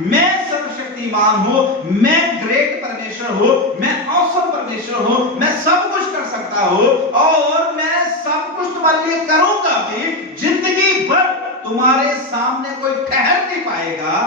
मैं सर्वशक्तिमान हूं, मैं ग्रेट परमेश्वर हूं, मैं ऑसम परमेश्वर हूं, मैं सब कुछ कर सकता हूं और मैं सब कुछ तुम्हारे लिए करूंगा भी। जिंदगी भर तुम्हारे सामने कोई ठहर नहीं पाएगा,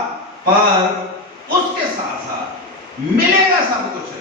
पर उसके साथ साथ मिलेगा सब कुछ,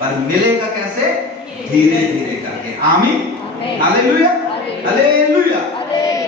पर मिलेगा कैसे? धीरे धीरे करके। आमीन। हालेलुया। हालेलुया।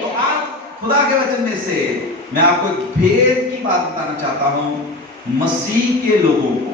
तो आज खुदा के वचन में से मैं आपको एक भेद की बात बताना चाहता हूं। मसीह के लोगों को,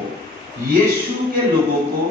यीशु के लोगों को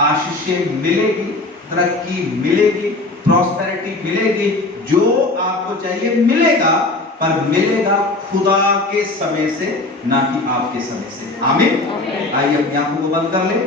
आशीषें मिलेगी, तरक्की मिलेगी, प्रॉस्पेरिटी मिलेगी, जो आपको चाहिए मिलेगा, पर मिलेगा खुदा के समय से, ना कि आपके समय से। आमीन। आइए अपनी आंखों को बंद कर ले,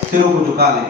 सिरों को झुका ले,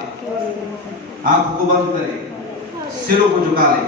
आंखों को बंद करें, सिरों को झुका ले,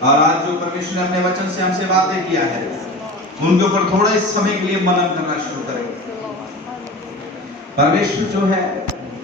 और आज जो परमेश्वर ने अपने वचन से हमसे बातें किया है उनके ऊपर थोड़ा इस समय के लिए मनन करना शुरू करें। परमेश्वर जो है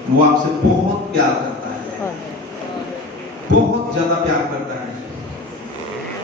वो आपसे बहुत प्यार करता है, बहुत ज्यादा प्यार करता है।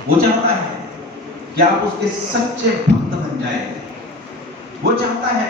वो चाहता है कि आप उसके सच्चे भक्त बन जाएं। वो चाहता है